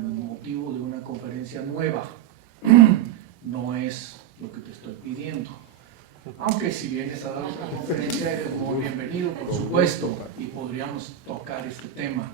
motivo de una conferencia nueva, no es lo que te estoy pidiendo, aunque si vienes a dar otra conferencia eres muy bienvenido, por supuesto, y podríamos tocar este tema.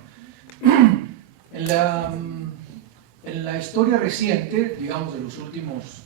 En la historia reciente, digamos de los últimos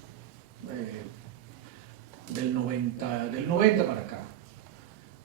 del 90 para acá,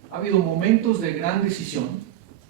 ha habido momentos de gran decisión,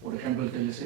por ejemplo el TLC,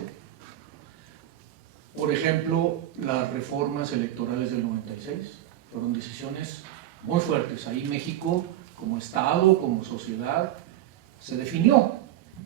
Por ejemplo, las reformas electorales del 96 fueron decisiones muy fuertes. Ahí México, como Estado, como sociedad, se definió,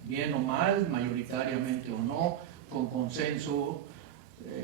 bien o mal, mayoritariamente o no, con consenso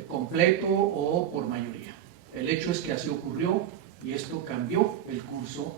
completo o por mayoría. El hecho es que así ocurrió y esto cambió el curso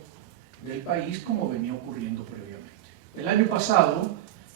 del país como venía ocurriendo previamente. El año pasado,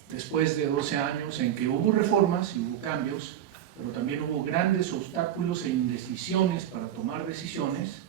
después de 12 años en que hubo reformas y hubo cambios, pero también hubo grandes obstáculos e indecisiones para tomar decisiones,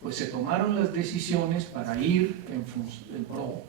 pues se tomaron las decisiones para ir en pro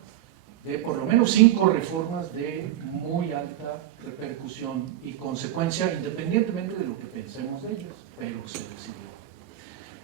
de por lo menos 5 reformas de muy alta repercusión y consecuencia, independientemente de lo que pensemos de ellas, pero se decidió.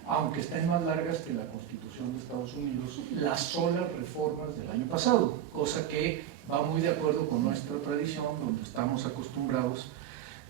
Aunque estén más largas que la Constitución de Estados Unidos, las solas reformas del año pasado, cosa que va muy de acuerdo con nuestra tradición, donde estamos acostumbrados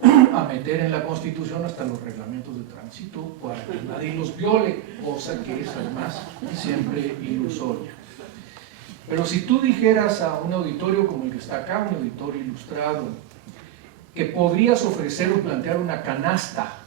a meter en la Constitución hasta los reglamentos de tránsito para que nadie los viole, cosa que es además siempre ilusoria. Pero si tú dijeras a un auditorio como el que está acá, un auditorio ilustrado, que podrías ofrecer o plantear una canasta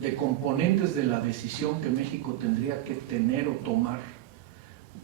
de componentes de la decisión que México tendría que tener o tomar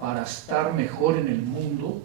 para estar mejor en el mundo,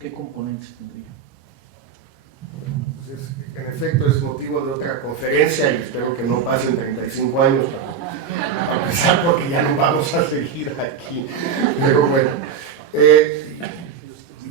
¿qué componentes tendría? Pues en efecto es motivo de otra conferencia y espero que no pasen 35 años para empezar porque ya no vamos a seguir aquí. Pero bueno,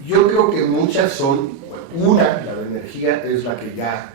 yo creo que muchas son, una, la de energía, es la que ya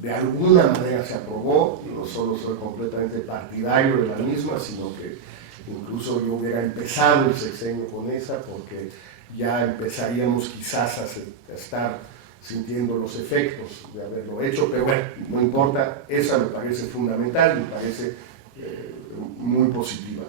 de alguna manera se aprobó, y no solo soy completamente partidario de la misma, sino que incluso yo hubiera empezado el sexenio con esa, porque ya empezaríamos quizás a estar sintiendo los efectos de haberlo hecho, pero bueno, no importa, esa me parece fundamental, me parece muy positiva.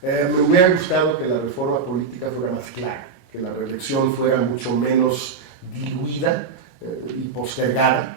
Me hubiera gustado que la reforma política fuera más clara, que la reelección fuera mucho menos diluida y postergada,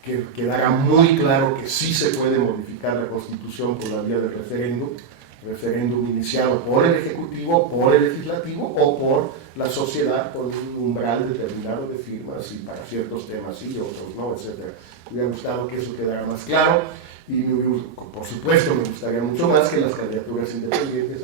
que quedara muy claro que sí se puede modificar la Constitución por la vía del referéndum iniciado por el Ejecutivo, por el Legislativo o por la sociedad con un umbral determinado de firmas y para ciertos temas sí, otros no, etc. Me hubiera gustado que eso quedara más claro y por supuesto me gustaría mucho más que las candidaturas independientes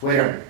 fueran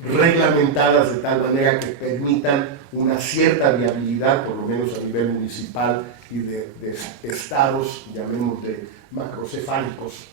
reglamentadas de tal manera que permitan una cierta viabilidad, por lo menos a nivel municipal y de estados, llamémosle macrocefálicos.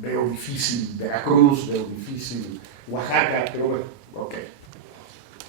Veo difícil Veracruz, veo difícil Oaxaca, pero bueno, ok,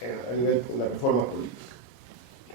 a nivel de la reforma política.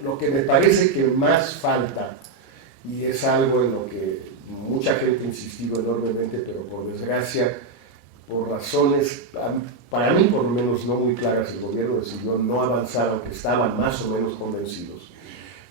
Lo que me parece que más falta, y es algo en lo que mucha gente ha insistido enormemente, pero por desgracia, por razones, para mí por lo menos no muy claras, el gobierno decidió no avanzar, aunque estaban más o menos convencidos,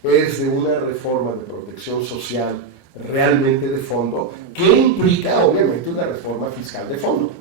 es de una reforma de protección social realmente de fondo, que implica obviamente una reforma fiscal de fondo,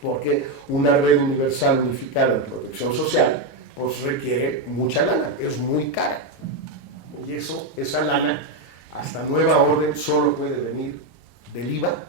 porque una red universal unificada de protección social pues requiere mucha lana, es muy cara, y esa lana hasta nueva orden solo puede venir del IVA,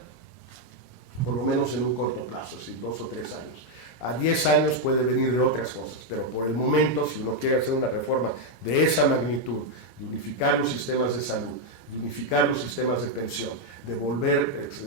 por lo menos en un corto plazo, si 2 o 3 años. A 10 años puede venir de otras cosas, pero por el momento, si uno quiere hacer una reforma de esa magnitud, de unificar los sistemas de salud, de unificar los sistemas de pensión, de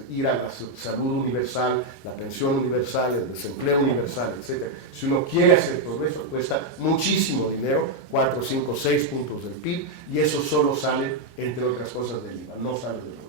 ir a la salud universal, la pensión universal, el desempleo universal, etc. Si uno quiere hacer progreso, cuesta muchísimo dinero, 4, 5, 6 puntos del PIB, y eso solo sale, entre otras cosas, del IVA, no sale de lo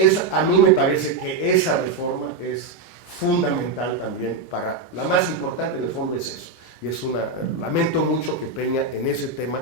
demás. A mí me parece que esa reforma es fundamental también para, la más importante en el fondo es eso, y lamento mucho que Peña en ese tema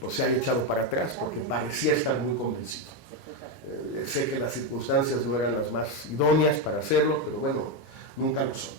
pues se haya echado para atrás, porque parecía estar muy convencido. Sé que las circunstancias no eran las más idóneas para hacerlo, pero bueno, nunca lo son.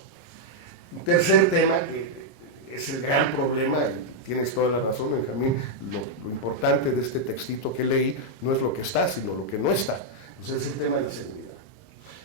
Un tercer tema, que es el gran problema, y tienes toda la razón, Benjamín, lo importante de este textito que leí no es lo que está, sino lo que no está. Entonces es el tema de la seguridad.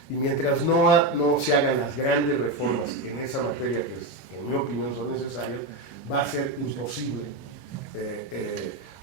Y mientras no se hagan las grandes reformas en esa materia, que en mi opinión son necesarias, va a ser imposible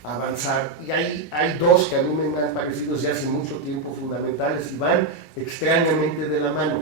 avanzar. Y hay dos que a mí me han parecido desde hace mucho tiempo fundamentales y van extrañamente de la mano.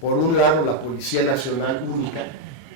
Por un lado, la Policía Nacional Única,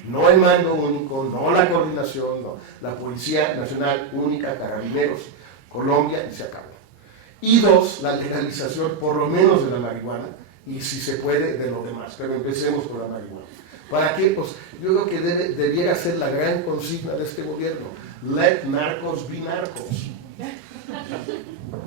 no el mando único, no la coordinación, no, la Policía Nacional Única, Carabineros, Colombia, y se acabó. Y dos, la legalización por lo menos de la marihuana, y si se puede de lo demás, pero empecemos por la marihuana. ¿Para qué? Pues yo creo que debiera ser la gran consigna de este gobierno. Let narcos be narcos.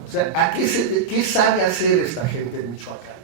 O sea, ¿qué sabe hacer esta gente en Michoacán?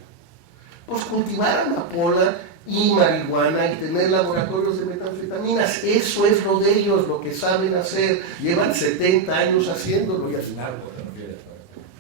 Pues cultivar amapola y marihuana y tener laboratorios de metanfetaminas. Eso es lo de ellos, lo que saben hacer. Llevan 70 años haciéndolo y así.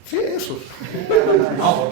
Sí, eso. No,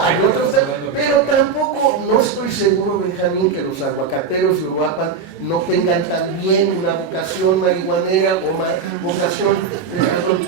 hay otros, pero tampoco, no estoy seguro, Benjamín, que los aguacateros de Uruapan no tengan también una vocación marihuanera o vocación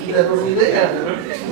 de dormidera.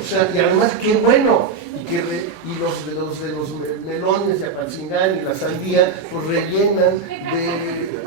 O sea, y además, qué bueno. Y los melones de Apatzingán y la sandía, pues rellenan de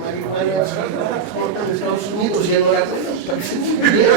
marihuana exportan de Estados Unidos, y enhorabuena, parece muy bien.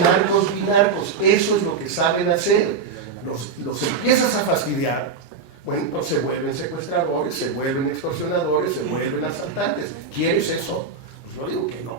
Narcos y narcos, eso es lo que saben hacer. Los empiezas a fastidiar, bueno, pues se vuelven secuestradores, se vuelven extorsionadores, se vuelven asaltantes. ¿Quieres eso? Pues yo digo que no.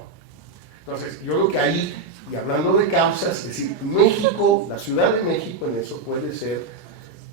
Entonces, yo creo que ahí, y hablando de causas, es decir, México, la Ciudad de México en eso puede ser,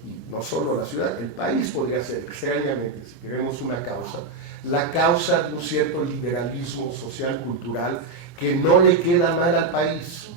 y no solo la ciudad, el país podría ser, extrañamente, si queremos una causa, la causa de un cierto liberalismo social, cultural, que no le queda mal al país.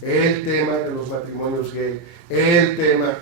El tema de los matrimonios gay, el tema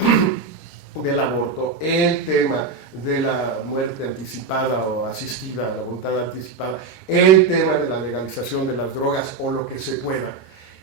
del aborto, el tema de la muerte anticipada o asistida, la voluntad anticipada, el tema de la legalización de las drogas o lo que se pueda.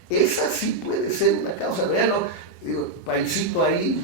Esa sí puede ser una causa. Veanlo, paisito ahí,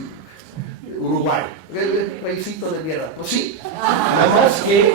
Uruguay, el paisito de mierda. Pues sí, nada más que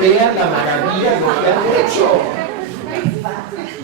vean la maravilla de lo que han hecho.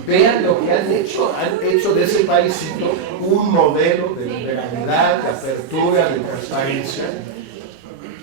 Vean lo que han hecho de ese paisito un modelo de liberalidad, de apertura, de transparencia,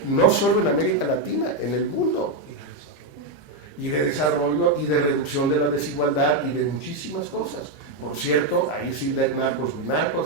no solo en América Latina, en el mundo, y de desarrollo y de reducción de la desigualdad y de muchísimas cosas. Por cierto, ahí sí de narcos,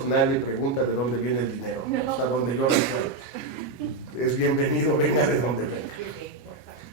nadie pregunta de dónde viene el dinero, hasta donde yo recuerdo. Es bienvenido, venga de donde venga.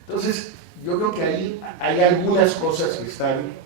Entonces, yo creo que ahí hay algunas cosas que están.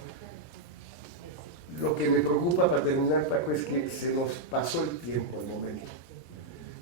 Lo que me preocupa, para terminar, Paco, es que se nos pasó el tiempo, el momento.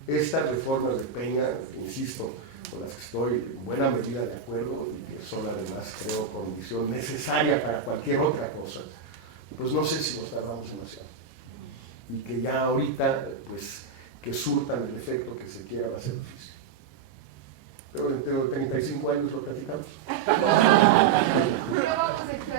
Estas reformas de Peña, insisto, con las que estoy en buena medida de acuerdo y que son además, creo, condición necesaria para cualquier otra cosa, pues no sé si nos tardamos demasiado. Y que ya ahorita, pues, que surtan el efecto que se quiera va a ser difícil. Pero dentro de 35 años lo platicamos.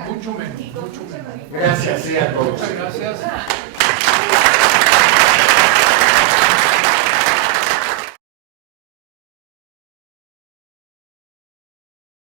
Mucho menos, mucho menos. Gracias, sí, a todos. Muchas gracias.